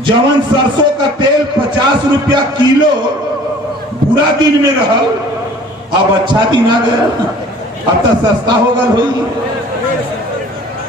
जवन सरसों का तेल 50 रुपया किलो बुरा दिन में रहा, अब अच्छा दिन आ गया, अब तो सस्ता हो गल होई।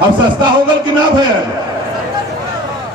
अब सस्ता हो गल कि ना भैया,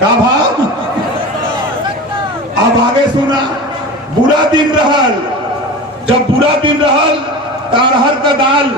का भाव? अब आगे सुना, बुरा दिन रहल, जब बुरा दिन रहल अरहर का दाल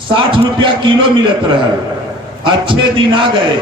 60 रुपया किलो मिलत रहल, अच्छे दिन आ गए,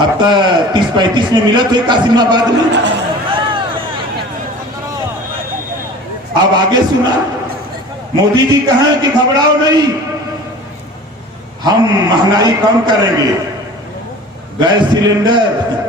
अब तो 30-35 में मिलत हुई कासिमाबाद में। अब आगे सुना, मोदी जी कहें कि घबराओ नहीं, हम महंगाई कम करेंगे। गैस सिलेंडर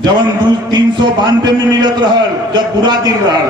जवन 392 में मिलत रहल जब बुरा दिन रहल,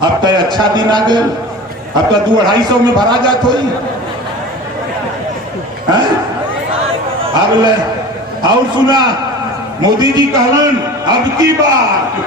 अब तो अच्छा दिन आ गए, अब तो 200-250 में भरा जात होई। अब ले और सुना, मोदी जी कहलन अब की बार,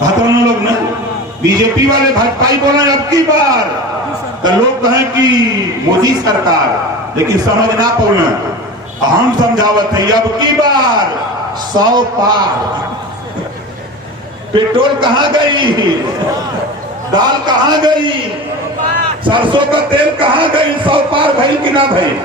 भतरन लोग ने बीजेपी वाले भाजपाई बोले अब की बार, तो लोग कहें कि मोदी सरकार, लेकिन समझ ना पौना, हम समझावत है अब की बार 100 पार। पेट्रोल कहाँ गई, दाल कहाँ गई, सरसों का तेल कहाँ गई, 100 पार भइल कि ना भइल।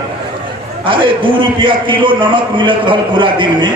अरे 2 रुपया किलो नमक मिलत रहल पूरा दिन में,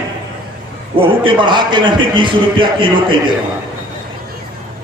वहू के बढ़ा के नहीं 20 रुपया किलो कह दे।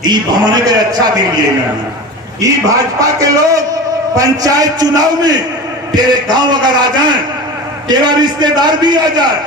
ई हमने के अच्छा दिन लिए ना। ई भाजपा के लोग पंचायत चुनाव में तेरे गांव अगर आ जाए, तेरा रिश्तेदार भी आ जाए,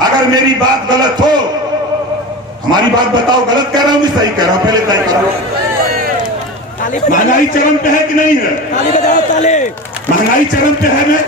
अगर मेरी बात गलत हो, हमारी बात बताओ, गलत कह रहा हूं कि सही कह रहा हूं, पहले तय करो। महंगाई चरम पे है कि नहीं है? महंगाई चरम पे है ना।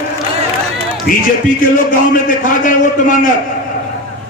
बीजेपी के लोग गांव में देखा जाए वोट मांगत,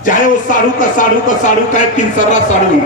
चाहे वो साढ़ू का एक किनसरा साढ़ू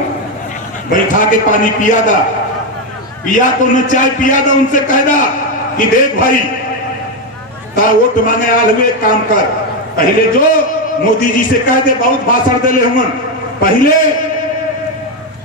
बैठा के पानी पिया तो न चाय पिया था, उनसे कह दा कि देख भाई ता वोट मांगे आल हुए काम कर। पहले जो मोदी जी से कह दे, बहुत भाषण दे ले हुन, पहले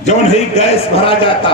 जौन है गैस भरा जाता,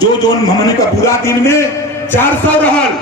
जो हमने का बुरा दिन में 400 रहल,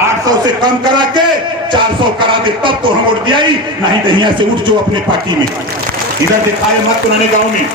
800 से कम करा के 400 करा दे, तब तो हम वोट दिया ही नहीं। तो यहाँ से उठ जो अपने पार्टी में, इधर दिखाए मत उन्होंने गांव में।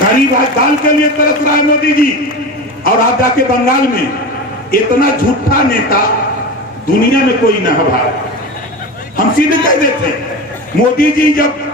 गरीब दाल के लिए तरस रहा है मोदी जी। और आप जाके बंगाल में, इतना झूठा नेता दुनिया में कोई ना है भाई। हम सीधे कह देते, मोदी जी जब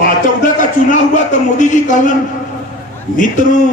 14 का चुनाव हुआ तो मोदी जी कहलन, मित्रों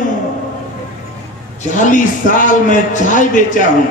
40 साल में चाय बेचा हूं,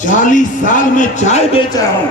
40 साल में चाय बेचा हूं।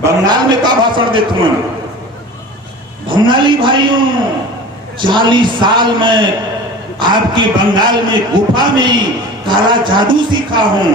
बंगाल में का भाषण देते हैं बंगाली भाइयों, 40 साल में आपके बंगाल में गुफा में ही काला जादू सीखा हूं।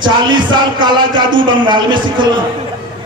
40 साल काला जादू बंगाल में सीखल,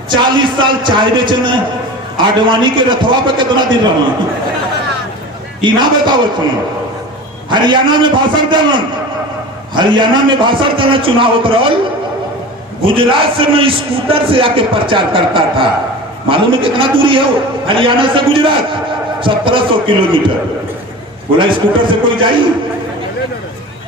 40 साल चाय बेचना। आडवाणी के रथवा पे कितना दिन रहा इना बताओ तुम। हरियाणा में भाषण देना, चुनाव होता रहल, गुजरात से मैं स्कूटर से आके प्रचार करता था। मालूम है कितना दूरी है वो हरियाणा से गुजरात? 1700 किलोमीटर। बोला स्कूटर से कोई जाई?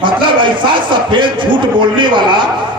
मतलब ऐसा सफेद झूठ बोलने वाला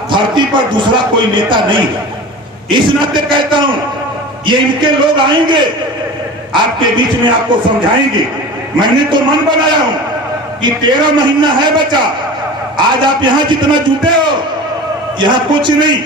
धरती पर दूसरा कोई नेता नहीं है। इस नाते कहता हूं, ये इनके लोग आएंगे आपके बीच में, आपको समझाएंगे। मैंने तो मन बनाया हूं कि 13 महीना है बचा। आज आप यहां जितना जुटे हो, यहां कुछ नहीं।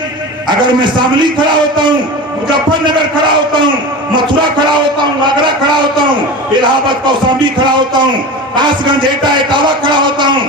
अगर मैं शामली खड़ा होता हूं, मुजफ्फरनगर खड़ा होता हूं, मथुरा खड़ा होता हूं, आगरा खड़ा होता हूं, इलाहाबाद कौशाम्बी खड़ा होता हूं, कासगंज एटा इटावा खड़ा होता हूं,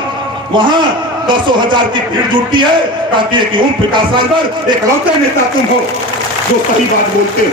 वहां 10,000 की भीड़ जुटती है। कहती है कि ओम प्रकाश राजभर एक लौटा नेता तुम हो जो सही बात बोलते हो।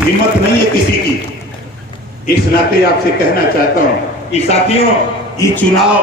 हिम्मत नहीं है किसी की। इस नाते आपसे कहना चाहता हूं कि साथियों, ये चुनाव,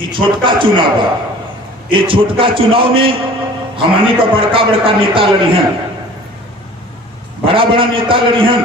ये छोटका चुनाव है। ये छोटका चुनाव में हमने का बड़का नेता लड़ी हैं, बड़ा नेता लड़ी हैं।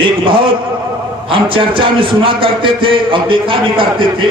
एक बहुत हम चर्चा में सुना करते थे और देखा भी करते थे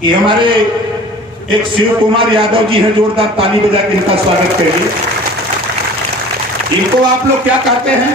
कि हमारे एक शिव कुमार यादव जी हैं, जोरदार ताली बजा के इनका स्वागत करिए। इनको आप लोग क्या कहते हैं?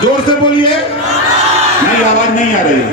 जोर से बोलिए। नहीं, आवाज नहीं आ रही है,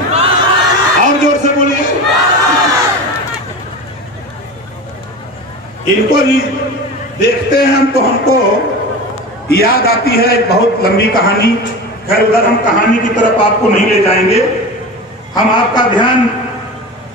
और जोर से बोलिए। इनको ही देखते हैं हम तो हमको याद आती है एक बहुत लंबी कहानी। खैर उधर हम कहानी की तरफ आपको नहीं ले जाएंगे। हम आपका ध्यान,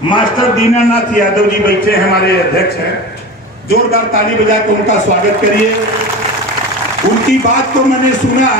मास्टर दीनानाथ यादव जी बैठे हैं, हमारे अध्यक्ष हैं, जोरदार ताली बजा के उनका स्वागत करिए। उनकी बात को मैंने सुना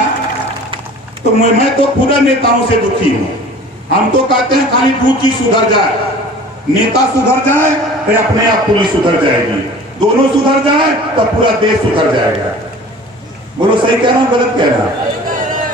तो मैं तो पूरा नेताओं से दुखी हूं। हम तो कहते हैं खाली दो चीज सुधर जाए, नेता सुधर जाए फिर अपने आप पुलिस सुधर जाएगी, दोनों सुधर जाए तो पूरा देश सुधर जाएगा। बोलो सही कह रहा हूं गलत कह रहा हूं?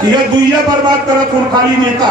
यह दुनिया बर्बाद करत हूं खाली नेता।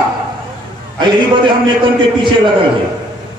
यही वजह हम नेतन के पीछे लगल है,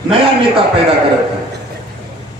नया नेता पैदा करत है।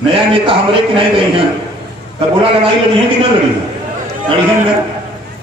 नया नेता हमारे की नहीं रही है, तब बुरा लड़ाई लड़ी है कि नहीं लड़ी है? लड़ी है।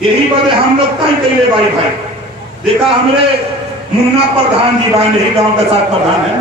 यही वजह हम लोग कहीं कैले भाई देखा हमारे मुन्ना प्रधान जी भाई, यही गांव का साथ प्रधान है,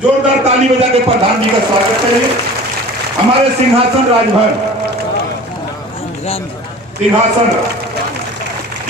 जोरदार ताली बजा के प्रधान जी का स्वागत करिए। हमारे सिंहासन राजभर सिंहासन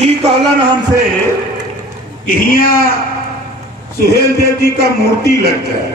ई कहलन हमसे कि यहाँ सुहेल देव जी का मूर्ति लग जाए।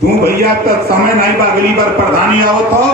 तुम भैया तक समय नहीं बा, अगली बार प्रधानी आवत हो,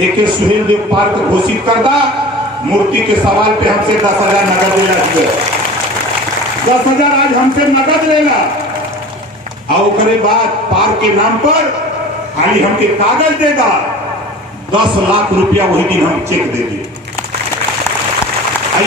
एक सुहेल देव पार्क घोषित कर दा। मूर्ति के सवाल पे हमसे 10,000 नगद दिया। 10,000 आज हमसे नगद लेला और ओकरे बाद पार के नाम पर खाली हमके कागज देगा, 10 लाख रुपया वही दिन हम चेक दे दिए।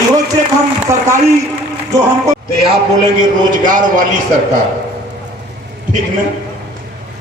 वो चेक हम सरकारी जो हमको, तो आप बोलेंगे रोजगार वाली सरकार, ठीक ना?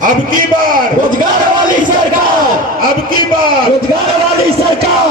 अब की बार रोजगार वाली सरकार, अब की बार रोजगार वाली सरकार।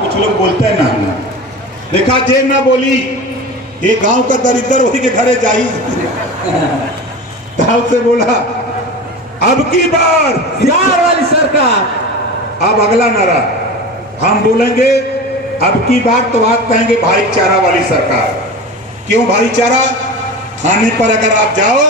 कुछ लोग बोलते हैं ना, देखा जे ना बोली ये गांव का दरिद्र वही के घरे जाई से बोला अब की बार रोजगार वाली सरकार। अब अगला नारा हम बोलेंगे, अब की बार तो आप कहेंगे भाईचारा वाली सरकार। क्यों भाईचारा? आने पर अगर आप जाओ,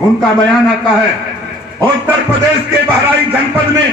उनका बयान आता है उत्तर प्रदेश के बहराइच जनपद में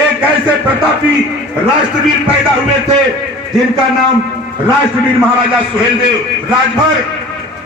एक ऐसे प्रतापी राष्ट्रवीर पैदा हुए थे जिनका नाम राष्ट्रवीर महाराजा सुहेलदेव राजभर।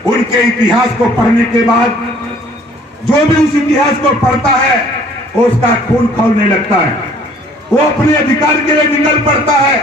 उनके इतिहास को पढ़ने के बाद जो भी उस इतिहास को पढ़ता है उसका खून खौलने लगता है, वो अपने अधिकार के लिए निकल पड़ता है।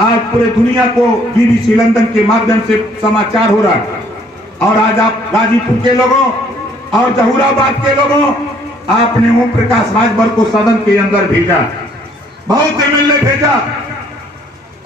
आज पूरे दुनिया को BBC लंदन के माध्यम से समाचार हो रहा है, और आज आप गाजीपुर के लोगों और जहूराबाद के लोगों, आपने ओम प्रकाश राजभर को सदन के अंदर भेजा, बहुत MLA भेजा।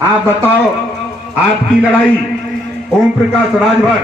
आप बताओ, आपकी लड़ाई ओम प्रकाश राजभर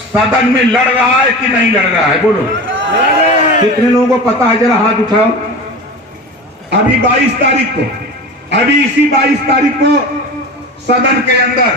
सदन में लड़ रहा है कि नहीं लड़ रहा है? बोलो, कितने लोगों को पता है? जरा हाथ उठाओ। अभी 22 तारीख को, अभी इसी 22 तारीख को सदन के अंदर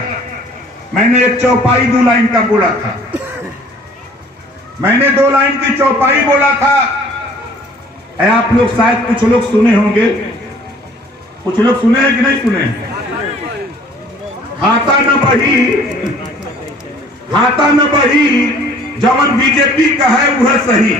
मैंने एक चौपाई 2 लाइन का बोला था, मैंने 2 लाइन की चौपाई बोला था। आप लोग शायद कुछ लोग सुने होंगे, कुछ लोग सुने हैं कि नहीं सुने? खाता न बही, खाता न बही, जवन बीजेपी का है वह सही।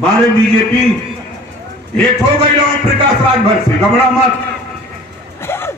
बारे बीजेपी हेठ हो गई ओम प्रकाश राजभर से, घबरा मत।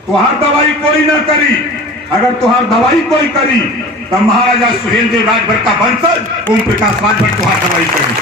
तुहार दवाई कोई ना करी, अगर तुहार दवाई कोई करी तो महाराजा सुहेलदेव राजभर का वंशज ओम प्रकाश राजभर तुहार दवाई करी।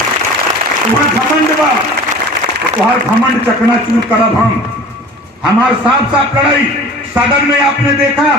तुम्हार घमंड बा, तुहार घमंड चकनाचूर करब हम। हमार साफ साफ लड़ाई सदन में आपने देखा,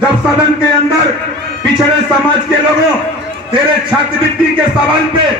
जब सदन के अंदर पिछड़े समाज के लोगों तेरे छात्रवृत्ति के सवाल पे,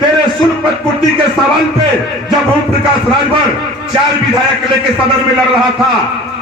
तेरे शुल्क प्रतिपूर्ति के सवाल पे जब ओम प्रकाश राजभर 4 विधायक लेके सदन में लड़ रहा था,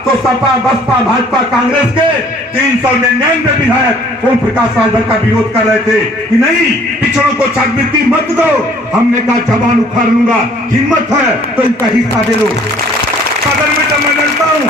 तो सपा, बसपा, भाजपा, कांग्रेस के 399 विधायक ओम प्रकाश राजभर का विरोध कर रहे थे कि नहीं, पिछड़ों को छात्रवृत्ति मत दो। हमने कहा जबान उखाड़ लूंगा, हिम्मत है तो इनका हिस्सा दे दो। सदन में जब मैं लड़ता हूं,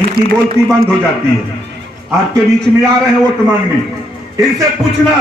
इनकी बोलती बंद हो जाती है। आपके बीच में आ रहे हैं वोट मांगने, इनसे पूछना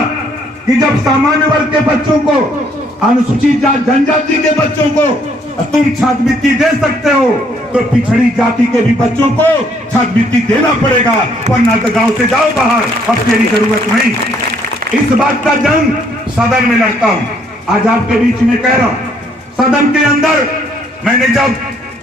कि जब सामान्य वर्ग के बच्चों को, अनुसूचित जनजाति के बच्चों को तुम छात्रवृत्ति दे सकते हो, तो पिछड़ी जाति के भी बच्चों को छात्रवृत्ति देना पड़ेगा, वरना तो गांव से जाओ बाहर, अब तेरी जरूरत नहीं। इस बात का जंग सदन में लड़ता हूं। आज आपके बीच में कह रहा हूं, सदन के अंदर मैंने जब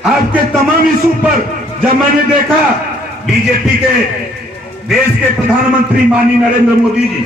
आपके तमाम इशू पर जब मैंने देखा, बीजेपी के देश के प्रधानमंत्री माननीय नरेंद्र मोदी जी,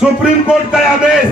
सुप्रीम कोर्ट का आदेश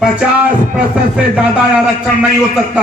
50% से ज्यादा आरक्षण नहीं हो सकता,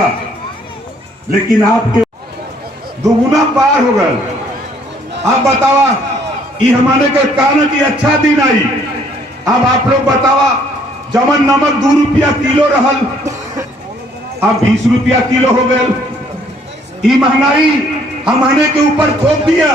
लेकिन आपके दोगुना पार हो गए। आप बतावा, ये हमारे के कारण की अच्छा दिन आई। अब आप लोग बतावा, जमन नमक 2 रुपया किलो रहल, अब 20 रुपया किलो हो गए। ये महंगाई हमारे के ऊपर थोप दिया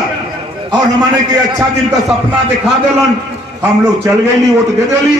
और हमारे के अच्छा दिन का सपना दिखा दिलन। हम लोग चल गई, वोट दे दिली।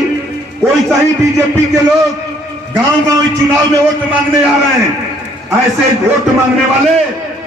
कोई सही बीजेपी के लोग गांव गांव चुनाव में वोट मांगने आ रहे हैं। ऐसे वोट मांगने वाले,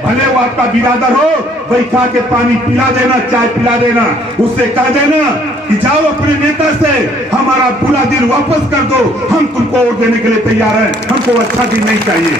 भले वो आपका बिरादर हो, बैठा के पानी पिला देना, चाय पिला देना, उससे कह देना कि जाओ अपने नेता से हमारा बुरा दिन वापस कर दो, हम तुमको वोट देने के लिए तैयार हैं, हमको अच्छा दिन नहीं चाहिए।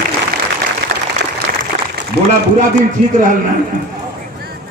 बोला बुरा दिन ठीक रहल ना,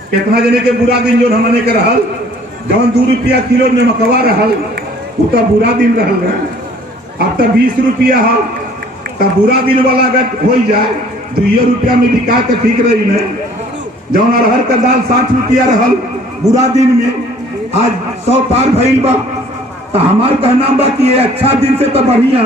कितना जने के बुरा दिन जो हमने के रहल, जौन 2 रुपया किलो में मकवा रहल, वो तो बुरा दिन रहल ना। अब तो 20 रुपया है, तो बुरा दिन वाला अगर हो जाए 2 रुपया में बिका तो ठीक रही ना। जौन अरहर का दाल 60 रुपया रहल बुरा दिन में, आज 100 पार भइल बा। तो हमार कहना बा कि ये अच्छा दिन से तो बढ़िया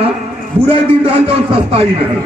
बुरा दिन रहल जौन सस्ता ही रहल।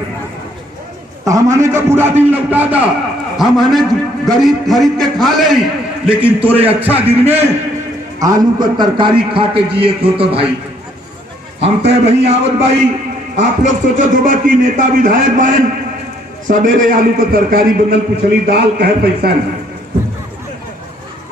तो हमने का बुरा दिन लौटा दा, हमने गरीब खरीद के खा ले, लेकिन तोरे अच्छा दिन में आलू का तरकारी खा के जिए हो तो भाई हम तो वही आवत भाई आप लोग सोचो तो कि नेता विधायक बहन सवेरे आलू का तरकारी बनल पुछली दाल कहे पैसा नहीं।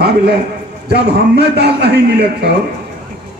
हाँ बोले जब हमें दाल नहीं मिलत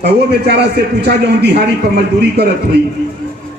तो वो बेचारा से पूछा जो दिहाड़ी पर मजदूरी करत हुई,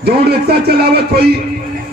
जो रिक्शा चलावत हुई,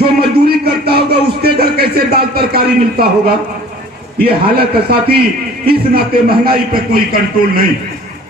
जो मजदूरी करता होगा उसके घर कैसे दाल तरकारी मिलता होगा। ये हालत है साथी। इस नाते महंगाई पे कोई कंट्रोल नहीं,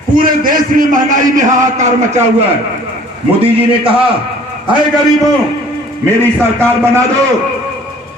पूरे देश में महंगाई में हाहाकार मचा हुआ है। मोदी जी ने कहा अरे गरीबों मेरी सरकार बना दो,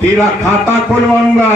तेरा खाता खुलवाऊंगा,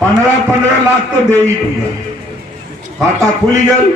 15-15 लाख तो दे ही दूंगा। खाता खुली गल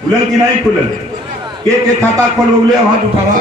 खुलल की नहीं खुलल, के खाता खोल बोले हाथ उठावा,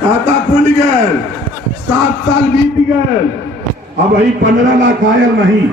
खाता खुल गल, 7 साल बीत गल, अब वही 15 लाख आयल नहीं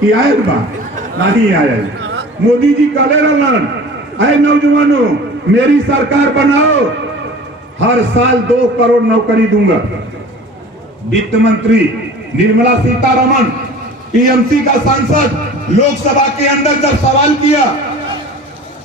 कि आयल बा नहीं आयल। मोदी जी कहले रहलन अरे नौजवानों मेरी सरकार बनाओ, हर साल 2 करोड़ नौकरी दूंगा। वित्त मंत्री निर्मला सीतारमण टीएमसी का सांसद लोकसभा के अंदर जब सवाल किया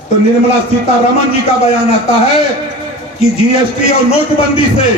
तो निर्मला सीतारमण जी का बयान आता है कि जीएसटी और नोटबंदी से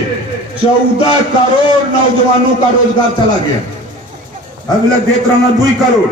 14 करोड़ नौजवानों का रोजगार चला गया। अब लग देख रहा 2 करोड़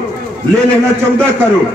ले लेना 14 करोड़।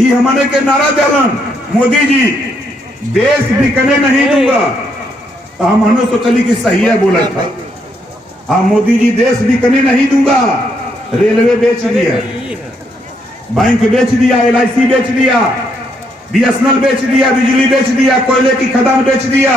ये हमारे के नारा दलन मोदी जी देश बिकने नहीं दूंगा, तो हम सोचली कि सही है बोला था। हाँ मोदी जी देश बिकने नहीं दूंगा, रेलवे बेच दिया, बैंक बेच दिया, LIC बेच दिया, BSNL बेच दिया, बिजली बेच दिया, कोयले की खदान बेच दिया।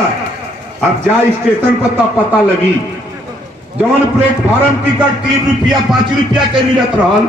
अब जा स्टेशन पर तब पता लगी जौन प्लेटफॉर्म टिकट 3 रुपया 5 रुपया के मिलत रहल,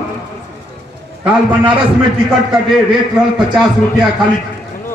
काल बनारस में टिकट का रेट रहल 50 रुपया, खाली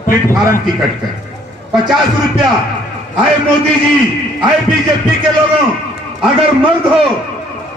प्लेटफॉर्म टिकट का 50 रुपया। आए मोदी जी, आए बीजेपी के लोगों, अगर मर्द हो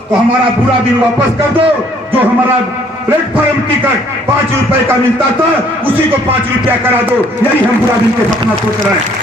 तो हमारा पूरा दिन वापस कर दो, जो हमारा प्लेटफॉर्म टिकट 5 रुपए का मिलता था उसी को 5 रुपया करा दो। यही हम पूरा दिन के सपना सोच रहे हैं।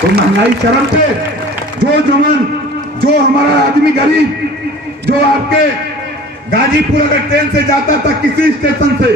तो महंगाई चरम पे, जो जवान, जो हमारा आदमी गरीब, जो आपके गाजीपुर अगर ट्रेन से जाता था किसी स्टेशन से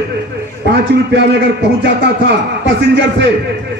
5 रुपया में अगर पहुंच जाता था पैसेंजर से,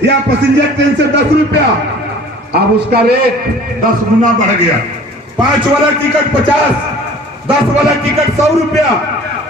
या पैसेंजर ट्रेन से 10 रुपया, अब उसका रेट 10 गुना बढ़ गया। 5 वाला टिकट 50, 10 वाला टिकट 100 रुपया।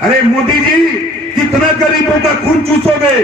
अरे मोदी जी कितना गरीबों का खून चूसोगे।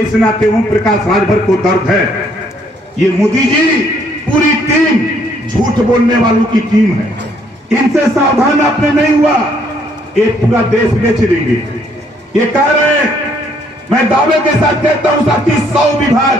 इस नाते ओम प्रकाश राजभर को दर्द है। ये मोदी जी पूरी टीम झूठ बोलने वालों की टीम है, इनसे सावधान आपने नहीं हुआ ये पूरा देश बेच देंगे। ये कह रहे हैं, मैं दावे के साथ कहता हूं साथी, 100 विभाग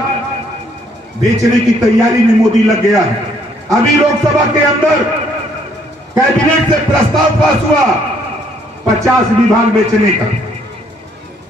बेचने की तैयारी में मोदी लग गया है। अभी लोकसभा के अंदर कैबिनेट से प्रस्ताव पास हुआ 50 विभाग बेचने का,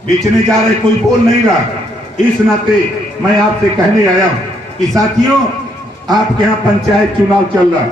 बेचने जा रहे, कोई बोल नहीं रहा। इस नाते मैं आपसे कहने आया हूं कि साथियों, आपके यहाँ पंचायत चुनाव चल रहा है,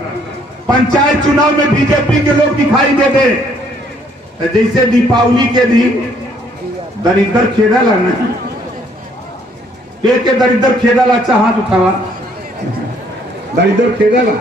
पंचायत चुनाव में बीजेपी के लोग दिखाई दे दे, जैसे दीपावली के दिन दरिद्र खेदला नहीं, के दरिद्र खेदला, अच्छा हाथ उठावा, दरिद्र खेदला,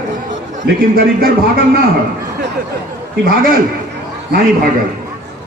लेकिन दरिद्र भागल ना है कि भागल नहीं भागल।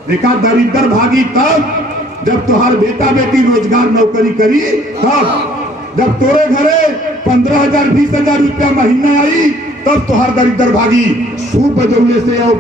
देखा दरिद्र भागी तब जब तुम्हार बेटा बेटी रोजगार नौकरी करी, तब जब तोरे घरे 15,000 20,000 रुपया महीना आई तब तुहार दरिद्र भागी। सूप बजौले से और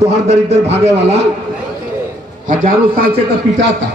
तुहार दरिद्र भागे वाला हजारों साल से तो पीटा था।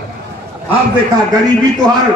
अब देखा गरीबी तुहार,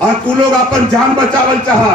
और तू लोग अपन जान बचावल चाहा,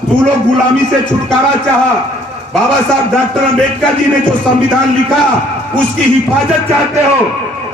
तू लोग गुलामी से छुटकारा चाहा। बाबा साहब डॉक्टर अम्बेडकर जी ने जो संविधान लिखा उसकी हिफाजत चाहते हो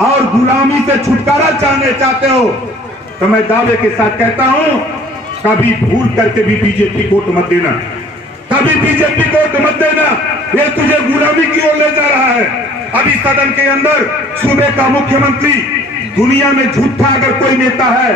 और गुलामी से छुटकारा चाहते हो, तो मैं दावे के साथ कहता हूं कभी भूल करके भी बीजेपी को वोट मत देना, कभी बीजेपी को वोट मत देना। ये तुझे गुलामी की ओर ले जा रहा है। अभी सदन के अंदर सूबे का मुख्यमंत्री, दुनिया में झूठा अगर कोई नेता है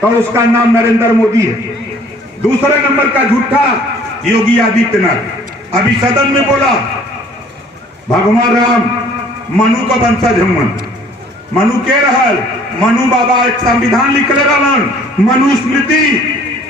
तो उसका नाम नरेंद्र मोदी है। दूसरे नंबर का झूठा योगी आदित्यनाथ। अभी सदन में बोला भगवान राम मनु का वंशज हम, मनु के रहल, मनु बाबा एक संविधान लिखले रहलन,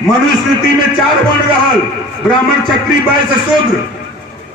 मनुस्मृति में 4 वर्ण रहल, ब्राह्मण क्षत्रिय वैश्य शूद्र,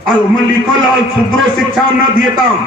और लिखल रहल शूद्रो शिक्षा न दियताम।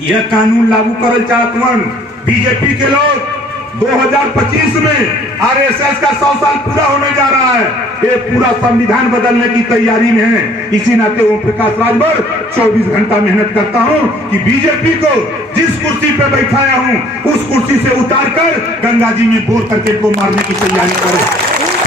यह कानून लागू करल चाहतवन बीजेपी के लोग 2025 में आरएसएस का 100 साल पूरा होने जा रहा है। ये पूरा संविधान बदलने की तैयारी में है। इसी नाते ओम प्रकाश राजभर 24 घंटा मेहनत करता हूं कि बीजेपी को जिस कुर्सी पे बैठाया हूं उस कुर्सी से उतार कर गंगा जी में बोर करके इनको मारने की तैयारी करें।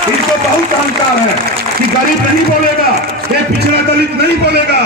इनको बहुत अहंकार है कि गरीब नहीं बोलेगा, ये पिछड़ा दलित नहीं बोलेगा।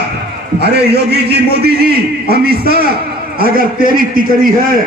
अरे योगी जी, मोदी जी, अमित शाह, अगर तेरी टिकरी है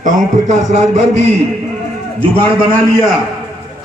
तो ओम प्रकाश राजभर भी जुगाड़ बना लिया।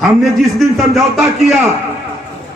हमने जिस दिन समझौता किया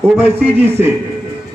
ओवैसी जी से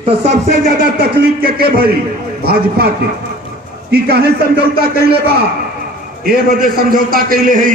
तो सबसे ज्यादा तकलीफ के भरी भाजपा के कि काहे समझौता कैले बा, ए बदे समझौता कैले है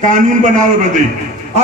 कानून बनावे बदे।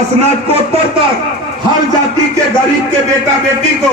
स्नातकोत्तर तक हर जाति के गरीब के बेटा बेटी को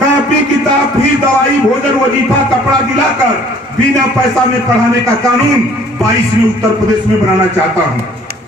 कॉपी किताब फीस दवाई भोजन वजीफा कपड़ा दिलाकर बिना पैसा में पढ़ाने का कानून 22 में उत्तर प्रदेश में बनाना चाहता हूँ।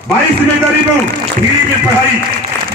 22 में गरीबों फ्री में पढ़ाई।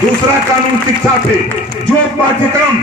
दूसरा कानून शिक्षा पे, जो पाठ्यक्रम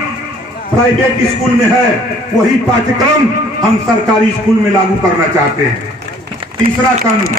प्राइवेट स्कूल में है वही पाठ्यक्रम हम सरकारी स्कूल में लागू करना चाहते हैं। तीसरा कानून,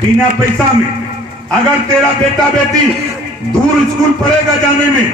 बिना पैसा में अगर तेरा बेटा बेटी दूर स्कूल पढ़ेगा जाने में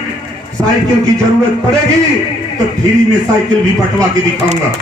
साइकिल की जरूरत पड़ेगी तो फ्री में साइकिल भी बंटवा के दिखाऊंगा।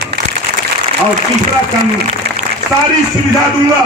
और तीसरा कानून, सारी सुविधा दूंगा।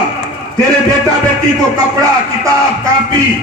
तेरे बेटा बेटी को कपड़ा किताब copy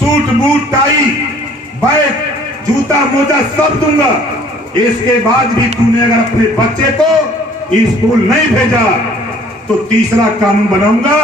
suit boot tie bag जूता मोजा सब दूंगा। इसके बाद भी तूने अगर अपने बच्चे को स्कूल नहीं भेजा तो तीसरा कानून बनाऊंगा,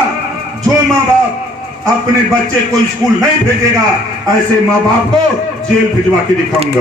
जो माँ बाप अपने बच्चे को स्कूल नहीं भेजेगा ऐसे माँ बाप को जेल भिजवा के दिखाऊंगा।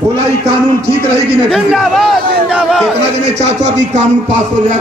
बोला ये कानून ठीक रहेगी ना? जिंदाबाद जिंदाबाद। कितना दिन चाहता कि कानून पास हो जाए?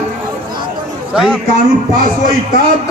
ये कानून पास हो तब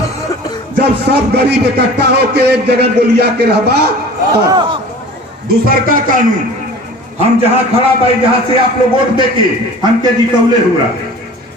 जब सब गरीब इकट्ठा होके एक जगह गोलिया के रहबा तब। दूसर का कानून, हम जहाँ खड़ा भाई जहाँ से आप लोग वोट देके हमके जितौले हुआ,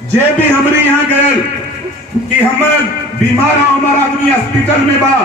जे भी हमरे यहाँ गए कि हम बीमार हो, हमारा आदमी हॉस्पिटल में बा,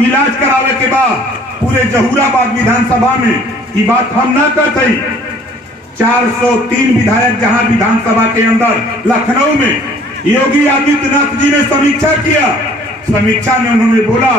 इलाज करावे के बाद पूरे जहूराबाद विधानसभा में ये बात हम ना करते। 403 विधायक जहां विधानसभा के अंदर लखनऊ में योगी आदित्यनाथ जी ने समीक्षा किया, समीक्षा में उन्होंने बोला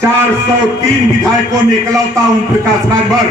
403 विधायकों में इकलौता ओम प्रकाश राजभर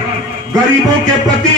गरीबों के प्रति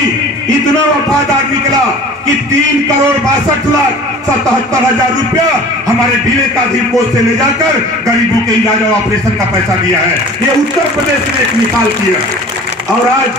इतना वफादार निकला कि 3,62,77,000 रुपया हमारे विवेकाधीन कोष से ले जाकर गरीबों के इलाज और ऑपरेशन का पैसा दिया है। ये उत्तर प्रदेश ने एक मिसाल किया। और आज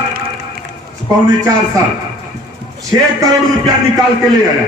3.25 साल 6 करोड़ रुपया निकाल के ले आया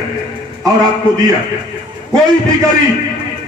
और आपको दिया। कोई भी गरीब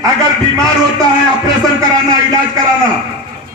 अगर बीमार होता है, ऑपरेशन कराना, इलाज कराना,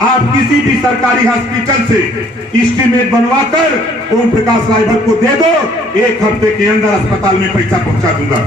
आप किसी भी सरकारी हॉस्पिटल से एस्टीमेट बनवाकर ओम प्रकाश राजभर को दे दो, 1 हफ्ते के अंदर अस्पताल में पैसा पहुंचा दूंगा।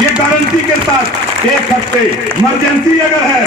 ये गारंटी के साथ 1 हफ्ते। इमरजेंसी अगर है,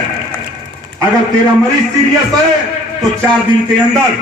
अगर तेरा मरीज सीरियस है तो 4 दिन के अंदर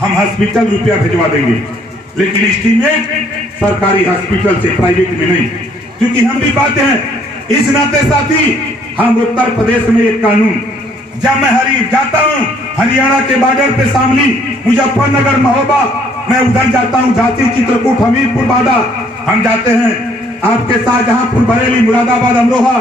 हम हॉस्पिटल रुपया भिजवा देंगे, लेकिन एस्टीमेट सरकारी हॉस्पिटल से, प्राइवेट में नहीं। क्योंकि हम भी बातें हैं इस नाते साथी, हम उत्तर प्रदेश में एक कानून, जब मैं जाता हूँ हरियाणा के बॉर्डर पे शामली, मुजफ्फरनगर, महोबा, मैं उधर जाता हूँ, झांसी, चित्रकूट, हमीरपुर, बादा, हम जाते हैं आपके शाहजहांपुर, बरेली, मुरादाबाद, अमरोहा।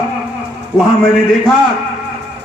वहां मैंने देखा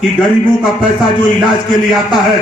कि गरीबों का पैसा जो इलाज के लिए आता है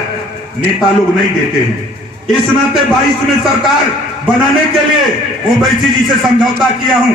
नेता लोग नहीं देते हैं। इस नाते 22 में सरकार बनाने के लिए ओवैसी जी से समझौता किया हूं।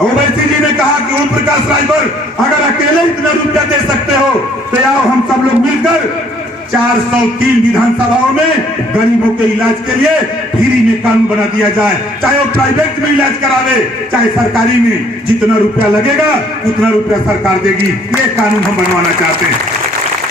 ओवैसी जी ने कहा कि ओम प्रकाश राजभर अगर अकेले इतना रुपया दे सकते हो तो आओ हम सब लोग मिलकर 403 विधानसभाओं में गरीबों के इलाज के लिए फ्री में कानून बना दिया जाए। चाहे वो प्राइवेट में इलाज करावे, चाहे सरकारी में, जितना रुपया लगेगा उतना रुपया सरकार देगी। ये कानून हम बनवाना चाहते हैं।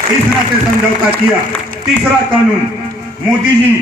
इस नाते समझौता किया। तीसरा कानून, मोदी जी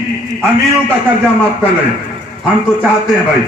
अमीरों का कर्जा माफ कर रहे हैं। हम तो चाहते हैं भाई,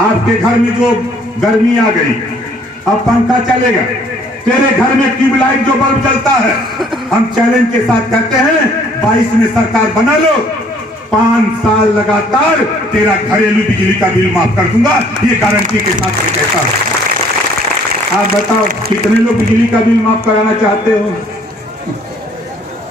आपके घर में जो गर्मी आ गई, अब पंखा चलेगा, तेरे घर में ट्यूबलाइट जो बल्ब जलता है, हम चैलेंज के साथ कहते हैं 22 में सरकार बना लो, 5 साल लगातार तेरा घरेलू बिजली का बिल माफ कर दूंगा। ये गारंटी के साथ मैं कहता हूं। आप बताओ कितने लोग बिजली का बिल माफ कराना चाहते हो?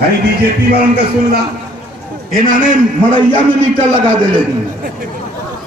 भाई बीजेपी वालों का सुन ला, इन्होंने मड़ैया में मीटर लगा दिले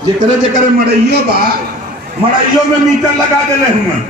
जेकरे जेकरे मड़ैयो बा मड़ैयो में मीटर लगा दिले हुए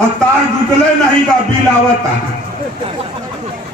और तार जुटले नहीं बा बिल आवता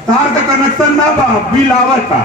तार का कनेक्शन ना बा बिल आवता।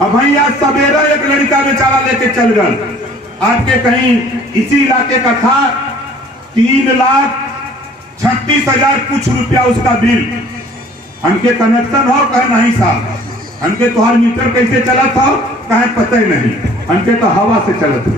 अब भाई आज सवेरा एक लड़का बेचारा लेके चल गए आपके कहीं इसी इलाके का था 3,36,000 कुछ रुपया उसका बिल। हमके कनेक्शन हो कहे नहीं साहब हमके तुम्हार मीटर कैसे चला था कहे पता ही नहीं हमके तो हवा से चला था।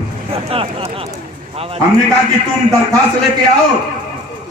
हमने कहा कि तुम दरखास्त लेके आओ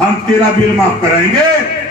हम तेरा बिल माफ कराएंगे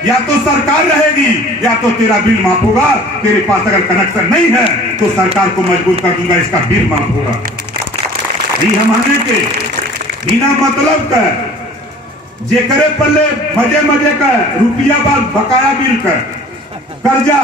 या तो सरकार रहेगी या तो तेरा बिल माफ होगा। तेरे पास अगर कनेक्शन नहीं है तो सरकार को मजबूर कर दूंगा इसका बिल माफ होगा। ये हमारे के बिना मतलब का जेकरे पल्ले मजे मजे का रुपया बाद बकाया बिल का कर्जा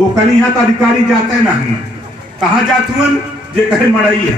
वो कहीं यहाँ का अधिकारी जाते नहीं कहाँ जाते हुए जे कहे मड़ई है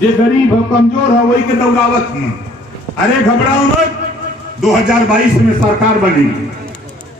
जे गरीब हो कमजोर हो वही के दौरावत हूँ। अरे घबराओ मत 2022 में सरकार बनी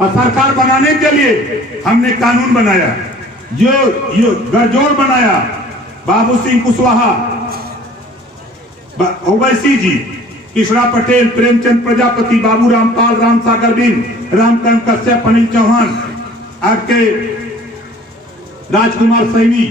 और सरकार बनाने के लिए हमने कानून बनाया जो गठजोड़ बनाया बाबू सिंह कुशवाहा ओवैसी जी कृष्णा पटेल प्रेमचंद प्रजापति बाबू रामपाल राम सागर बिन रामकांत कश्यप अनिल चौहान आपके राजकुमार सैनी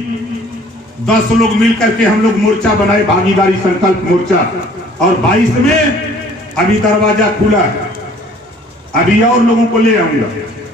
10 लोग मिलकर के हम लोग मोर्चा बनाए भागीदारी संकल्प मोर्चा और 22 में अभी दरवाजा खुला है अभी और लोगों को ले आऊंगा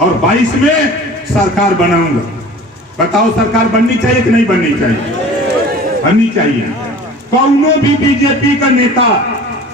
और 22 में सरकार बनाऊंगा। बताओ सरकार बननी चाहिए कि नहीं बननी चाहिए? बननी चाहिए। कौनो भी बीजेपी का नेता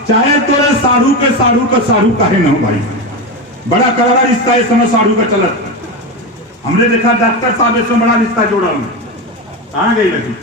चाहे तोरे साढ़ू के साढ़ू काहे न हो भाई बड़ा करारा रिश्ता है समय साढ़ू का चलत। हमने देखा डॉक्टर साहब इसमें बड़ा रिश्ता जोड़ा हूं कहां गई लगी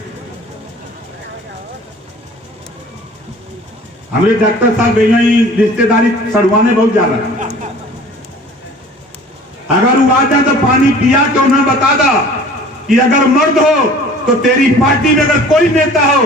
हमरे डॉक्टर साहब गई रिश्तेदारी सड़वाने बहुत ज्यादा अगर वो आ जाए तो पानी पिया क्यों ना बता दा कि अगर मर्द हो तो तेरी पार्टी में अगर कोई नेता हो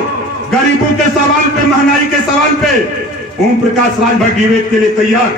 गरीबों के सवाल पे महंगाई के सवाल पे ओम प्रकाश राजभर डिबेट के लिए तैयार।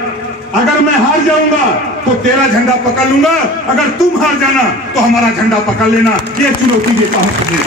अगर मैं हार जाऊंगा तो तेरा झंडा पकड़ लूंगा अगर तुम हार जाना तो हमारा झंडा पकड़ लेना। ये चुनौती देता हूं तुझे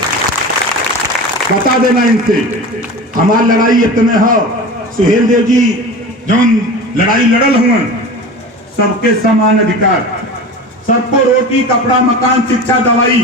बता देना इनसे हमारी लड़ाई इतने हो। सुहेल देव जी जो लड़ाई लड़ल हुआ सबके समान अधिकार सबको रोटी कपड़ा मकान शिक्षा दवाई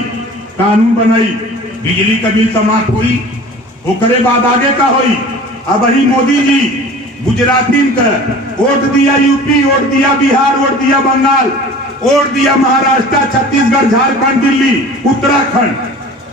कानून बनाई बिजली का बिल समाप्त हुई ओकरे बाद आगे का हुई। अब वही मोदी जी गुजराती का वोट दिया यूपी वोट दिया बिहार वोट दिया बंगाल वोट दिया महाराष्ट्र छत्तीसगढ़ झारखंड दिल्ली उत्तराखंड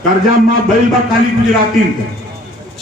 कर्जा माफ भइल बा खाली गुजराती का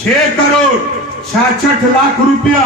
6 करोड़ 66 लाख रुपया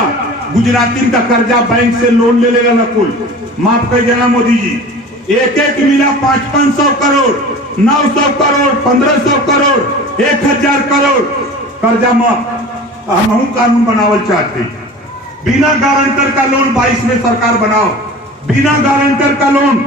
गुजराती का कर्जा बैंक से लोन ले लेगा कुल माफ कर देना मोदी जी। एक एक मिला 500 करोड़ 900 करोड़ 1500 करोड़ 1000 करोड़ कर्जा माफ। हम कानून बनावल चाहते बिना गारंटर का लोन 22 में सरकार बनाओ बिना गारंटर का लोन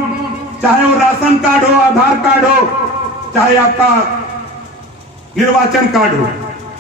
चाहे वो राशन कार्ड हो आधार कार्ड हो चाहे आपका निर्वाचन कार्ड हो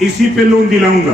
इसी पे लोन दिलाऊंगा।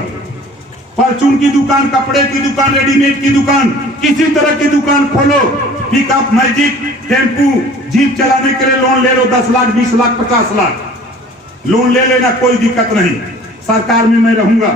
परचून की दुकान कपड़े की दुकान रेडीमेड की दुकान किसी तरह की दुकान खोलो पिकअप मैजिक टेम्पू जीप चलाने के लिए लोन ले लो 10 लाख 20 लाख 50 लाख लोन ले लेना कोई दिक्कत नहीं। सरकार में मैं रहूंगा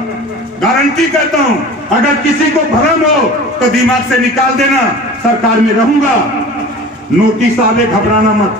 गारंटी कहता हूं अगर किसी को भ्रम हो तो दिमाग से निकाल देना सरकार में रहूंगा। नोटिस आवे घबराना मत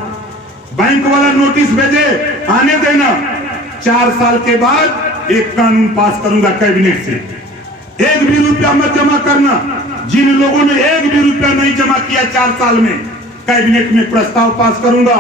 बैंक वाला नोटिस भेजे आने देना 4 साल के बाद एक कानून पास करूंगा कैबिनेट से 1 भी रुपया मत जमा करना। जिन लोगों ने 1 भी रुपया नहीं जमा किया 4 साल में कैबिनेट में प्रस्ताव पास करूंगा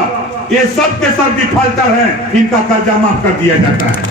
ये सब के सब डिफॉल्टर हैं इनका कर्जा माफ कर दिया जाता है।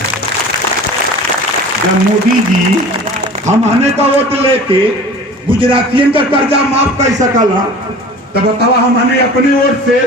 जब मोदी जी हम आने का वोट लेके गुजरातियों का कर्जा माफ कर सकला तब बताओ हम आने अपने वोट से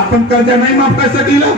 अपन कर्जा नहीं माफ कर सकीला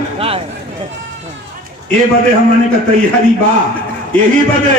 ये बदे हमने का तैयारी बा यही बदे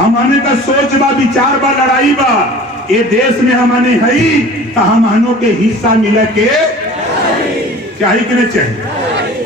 हमने का सोच बा विचार बा लड़ाई बा ये देश में हमने है तो हमनों के हिस्सा मिले के चाहिए कि नहीं चाहिए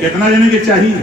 कितना जने के चाहिए।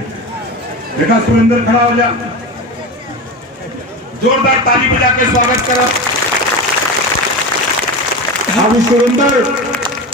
बेटा सुरेंद्र खड़ा हो जा जोरदार ताली बजा के स्वागत करो। अब सुरेंद्र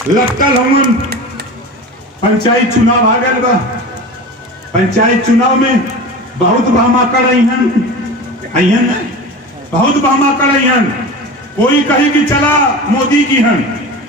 लटकल हम पंचायत चुनाव आ गए बा पंचायत चुनाव में बहुत भामाकड़ अहन बहुत भामाकड़ अहन। कोई कहीं की चला मोदी की हन,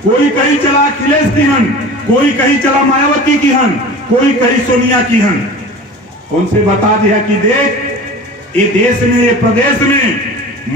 कोई कहीं चला अखिलेश की हन, कोई कहीं चला मायावती की हन, कोई कहीं सोनिया की हन। उनसे बता दिया कि देख ये देश में, ये प्रदेश में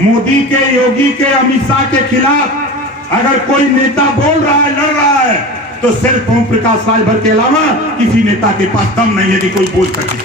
मोदी के, योगी के, अमित शाह के खिलाफ अगर कोई नेता बोल रहा है, लड़ रहा है, तो सिर्फ ओम प्रकाश राजभर के अलावा किसी नेता के पास दम नहीं है कि कोई बोल सके।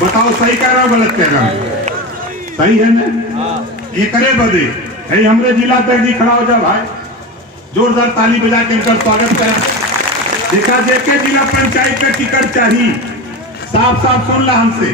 बताओ सही कह रहा हूं गलत कह रहा हूं? सही है ना? ये करे बदे है हमरे जिला अध्यक्ष जी खड़ा हो जाओ भाई, जोरदार ताली बजा के इनका स्वागत करें। देखा देखे जिला पंचायत का टिकट चाहिए, साफ साफ सुन ला हमसे,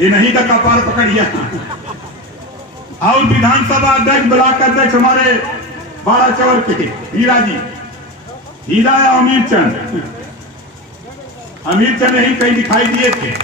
ये नहीं का कपार पकड़िया। और विधानसभा अध्यक्ष, ब्लॉक अध्यक्ष हमारे बाड़ा चौर के हीरा जी, हीरा या अमीर चंद, अमीर चंद यही कहीं दिखाई दिए थे।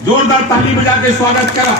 जोरदार ताली बजा के स्वागत करा।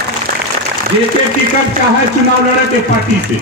जेके टिकट चाहे चुनाव लड़े के पार्टी से,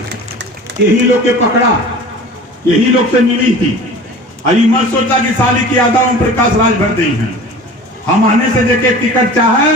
यही लोग के पकड़ा, यही लोग से मिली थी। अभी मत सोचा कि साली की यादा ओम प्रकाश राजभर दी है। हम आने से जेके टिकट चाहे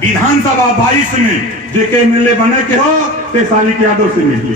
विधानसभा 22 में जेके एमएलए बने के हो, ते साली की यादों से मिली।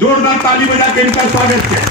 जोरदार ताली बजा के इनका स्वागत किया।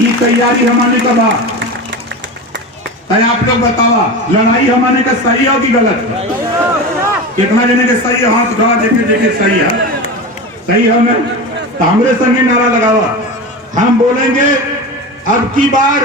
ये तैयारी हमारे का बाद आप लोग बतावा, लड़ाई हमारे का सही हो कि गलत? कितना जने के सही है? हाथ उठावा, देखे देखे सही है, सही है ना? तो हमरे संगे नारा लगावा। हम बोलेंगे अब की बार,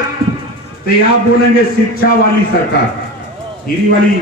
तो आप बोलेंगे शिक्षा वाली सरकार, गिरी वाली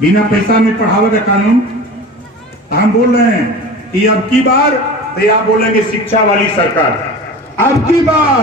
बिना पैसा में पढ़ावे का कानून। हम बोल रहे हैं कि अब की बार, तो आप बोलेंगे शिक्षा वाली सरकार। अब की बार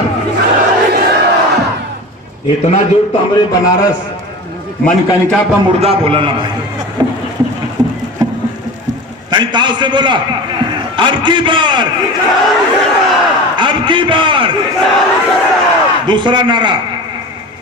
इतना जोर तो हमारे बनारस मनकनिका पर मुर्दा बोला ना भाई, कहीं ताव से बोला। अब की बार, अब की बार दूसरा नारा,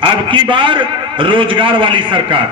अब की बार रोजगार वाली सरकार।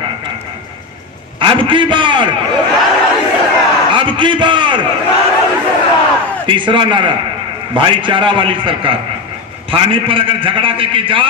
अब की बार, अब की बार तीसरा नारा, भाईचारा वाली सरकार। थाने पर अगर झगड़ा करके जा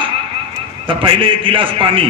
तो पहले 1 गिलास पानी,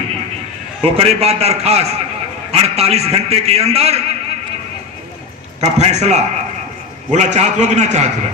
ओकरे बाद दरखास्त, 48 घंटे के अंदर का फैसला। बोला चाहत हो कि ना चाहत हो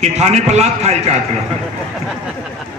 कि थाने पर लात खाए चाहत हो?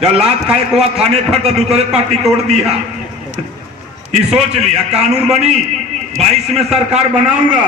जब लात खाए को थाने पर तो दूसरे पार्टी तोड़ दिया। ये सोच लिया कानून बनी 22 में सरकार बनाऊंगा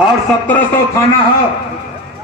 और 1700 थाना है,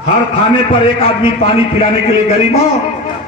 हर थाने पर एक आदमी पानी पिलाने के लिए गरीबों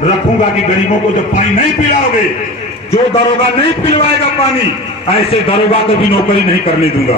रखूंगा कि गरीबों को जब पानी नहीं पिलाओगे, जो दरोगा नहीं पिलवाएगा पानी, ऐसे दरोगा को भी नौकरी नहीं करने दूंगा।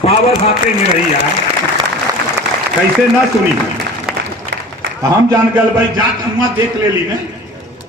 पावर हाथे में रही है, कैसे ना सुनी? हम जान गए भाई, जाके हुआ देख ले ली ने,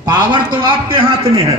पावर तो आपके हाथ में है,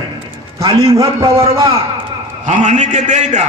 खाली वह पावरवा हम आने के देगा,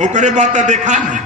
ओकरे बात देखा नहीं।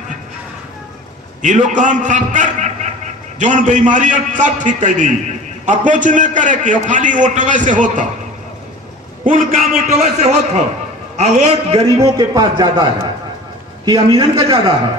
ये लोग काम सब कर जौन बीमारी और सब ठीक कर दी, और कुछ न करे कि खाली ओटवे से होता, कुल काम ओटवे से होता। और वोट गरीबों के पास ज्यादा है कि अमीरन का ज्यादा है?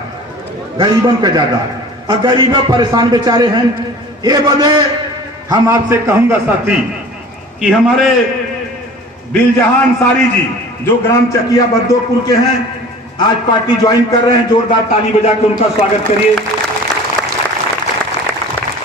गरीबन का ज्यादा है, और गरीब परेशान बेचारे हैं। ये बदे हम आपसे कहूंगा साथी कि हमारे दिलजहां अंसारी जी, जो ग्राम चकिया बद्दोपुर के हैं, आज पार्टी ज्वाइन कर रहे हैं। जोरदार ताली बजा के उनका स्वागत करिए।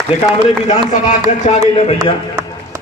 देखा हमारे विधानसभा अध्यक्ष आ गए भैया,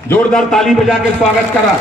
जोरदार ताली बजा के स्वागत करा।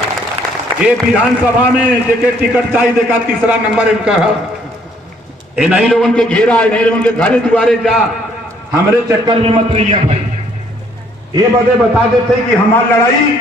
ये विधानसभा में जेके टिकट चाहिए, देखा तीसरा नंबर इनका है। ये नहीं लोगों के घेरा है, नहीं लोगों के घरे दुआरे जा, हमारे चक्कर में मत लिया भाई। ये बदे बता देते कि हमारी लड़ाई,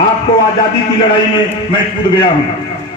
आपको आजादी की लड़ाई में मैं कूद गया हूं।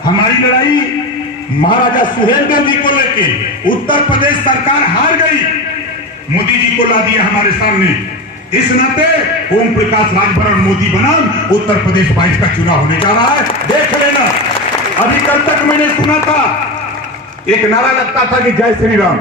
हमारी लड़ाई महाराजा सुहेलदेव जी को लेके उत्तर प्रदेश सरकार हार गई, मोदी जी को ला दिया हमारे सामने। इस नाते ओम प्रकाश राजभर और मोदी बनाम उत्तर प्रदेश 22 का चुनाव होने जा रहा है, देख लेना। अभी कल तक मैंने सुना था, एक नारा लगता था कि जय श्री राम,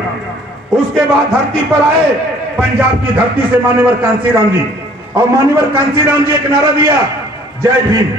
उसके बाद धरती पर आए पंजाब की धरती से मान्यवर कांसीराम जी, और मान्यवर कांसीराम जी एक नारा दिया, जय भीम,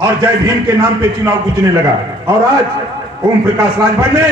और जय भीम के नाम पे चुनाव गूंजने लगा। और आज ओम प्रकाश राजभर ने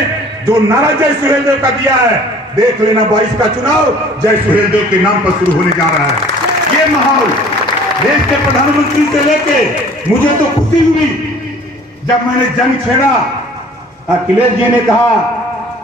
जो नारा जय सुहेलदेव का दिया है, देख लेना 22 का चुनाव जय सुहेलदेव के नाम पर शुरू होने जा रहा है। ये माहौल देश के प्रधानमंत्री से लेके मुझे तो खुशी हुई जब मैंने जंग छेड़ा अखिलेश जी ने कहा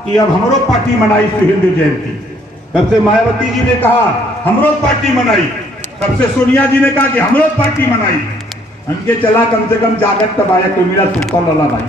कि अब हमरो पार्टी मनाई सुहेल देव जयंती, तब से मायावती जी ने कहा हमरो पार्टी मनाई, तब से सोनिया जी ने कहा कि हमरो पार्टी मनाई। उनके चला कम से कम जागत तब आया कोई मेरा सुखल वाला भाई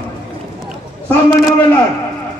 सब मनावे लग।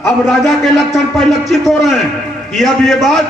अब राजा के लक्षण परिलक्षित हो रहे हैं कि अब ये बात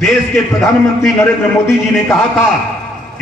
देश के प्रधानमंत्री नरेंद्र मोदी जी ने कहा था,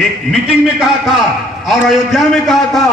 एक मीटिंग में कहा था और अयोध्या में कहा था,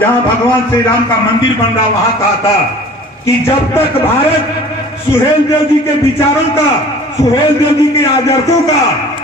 जहां भगवान श्री राम का मंदिर बन रहा वहां कहा था कि जब तक भारत सुहेल देव जी के विचारों का, सुहेल देव जी के आदर्शों का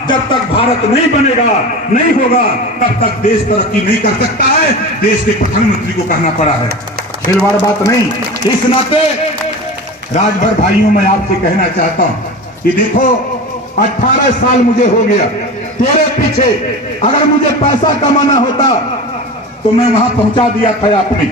जब तक भारत नहीं बनेगा, नहीं होगा, तब तक देश तरक्की नहीं कर सकता है। देश के प्रधानमंत्री को कहना पड़ा है, खिलवाड़ बात नहीं। इस नाते राजभर भाइयों मैं आपसे कहना चाहता हूं कि देखो 18 साल मुझे हो गया तेरे पीछे, अगर मुझे पैसा कमाना होता तो मैं वहां पहुंचा दिया था अपने,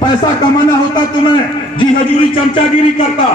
पैसा कमाना होता तो मैं जी हजूरी चमचागिरी करता,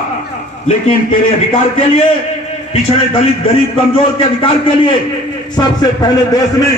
लेकिन तेरे अधिकार के लिए, पिछड़े दलित गरीब कमजोर के अधिकार के लिए सबसे पहले देश में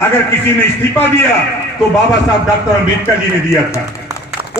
अगर किसी ने इस्तीफा दिया तो बाबा साहब डॉक्टर अम्बेडकर जी ने दिया था।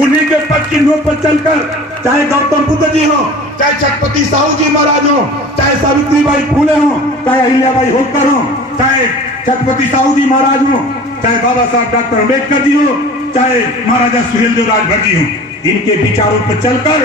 उन्हीं के पद चिन्हों पर चलकर, चाहे गौतम बुद्ध जी हो, चाहे छत्रपति साहू जी महाराज हो, चाहे सावित्रीबाई फूले हो, चाहे अहिल्याबाई होलकर हो, चाहे छत्रपति साहू जी महाराज हो, चाहे बाबा साहब डॉक्टर अम्बेडकर जी हो, चाहे महाराजा सुहेल देव राजभर जी हो, इनके विचारों पर चलकर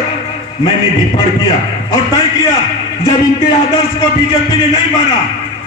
मैंने भी पढ़ किया और तय किया। जब इनके आदर्श को बीजेपी ने नहीं माना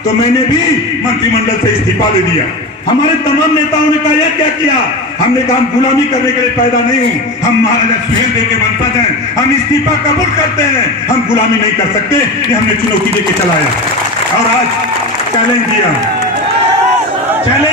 तो मैंने भी मंत्रिमंडल से इस्तीफा दे दिया। हमारे तमाम नेताओं ने कहा यह क्या किया, हमने कहा हम गुलामी करने के लिए पैदा नहीं हूं, हम महाराजा सुहेल देव के वंशज हैं, हम इस्तीफा कबूल करते हैं, हम गुलामी नहीं कर सकते। ये हमने चुनौती देके चलाया और आज चैलेंज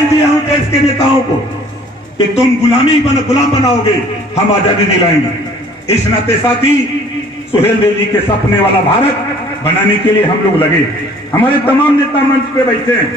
दिया हूं देश के नेताओं को कि तुम गुलाम बनाओगे, हम आजादी दिलाएंगे। इस नाते साथी सुहेल देव जी के सपने वाला भारत बनाने के लिए हम लोग लगे। हमारे तमाम नेता मंच पे बैठे हैं।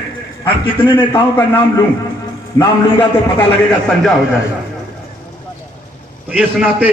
अब कितने नेताओं का नाम लूंगा तो पता लगेगा, संजा हो जाएगा। तो इस नाते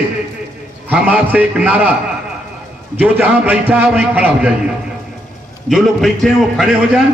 हम आपसे एक नारा, जो जहां बैठा है वहीं खड़ा हो जाइए, जो लोग बैठे हैं वो खड़े हो जाएं।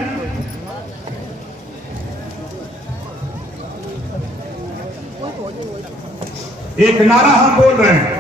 एक नारा हम बोल रहे हैं,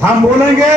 हम बोलेंगे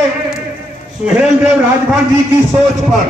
सुहेल देव राजभर जी की सोच पर,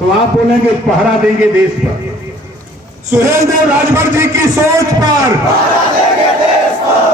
तो आप बोलेंगे पहरा देंगे देश पर। सुहेल देव राजभर जी की सोच पर,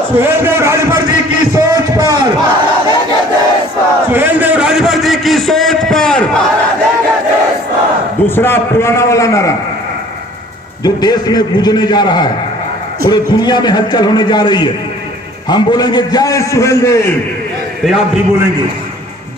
सुहेल देव राजभर जी की सोच पर, सुहेल देव राजभर जी की सोच पर। दूसरा पुराना वाला नारा जो देश में गूंजने जा रहा है, पूरे दुनिया में हलचल होने जा रही है, हम बोलेंगे जय सुहेल देव। तो आप भी बोलेंगे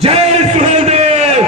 जय सुहेल देव,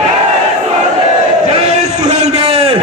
जय सुहेल देव,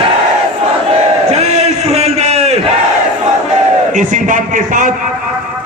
जय सुहेल देव। इसी बात के साथ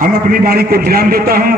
हम अपनी बारी को विराम देता हूं।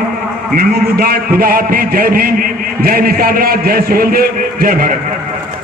नमो बुद्धाय, खुदा हाफिज, जय भीम, जय निषाद राज, जय सुहेल देव, जय भारत।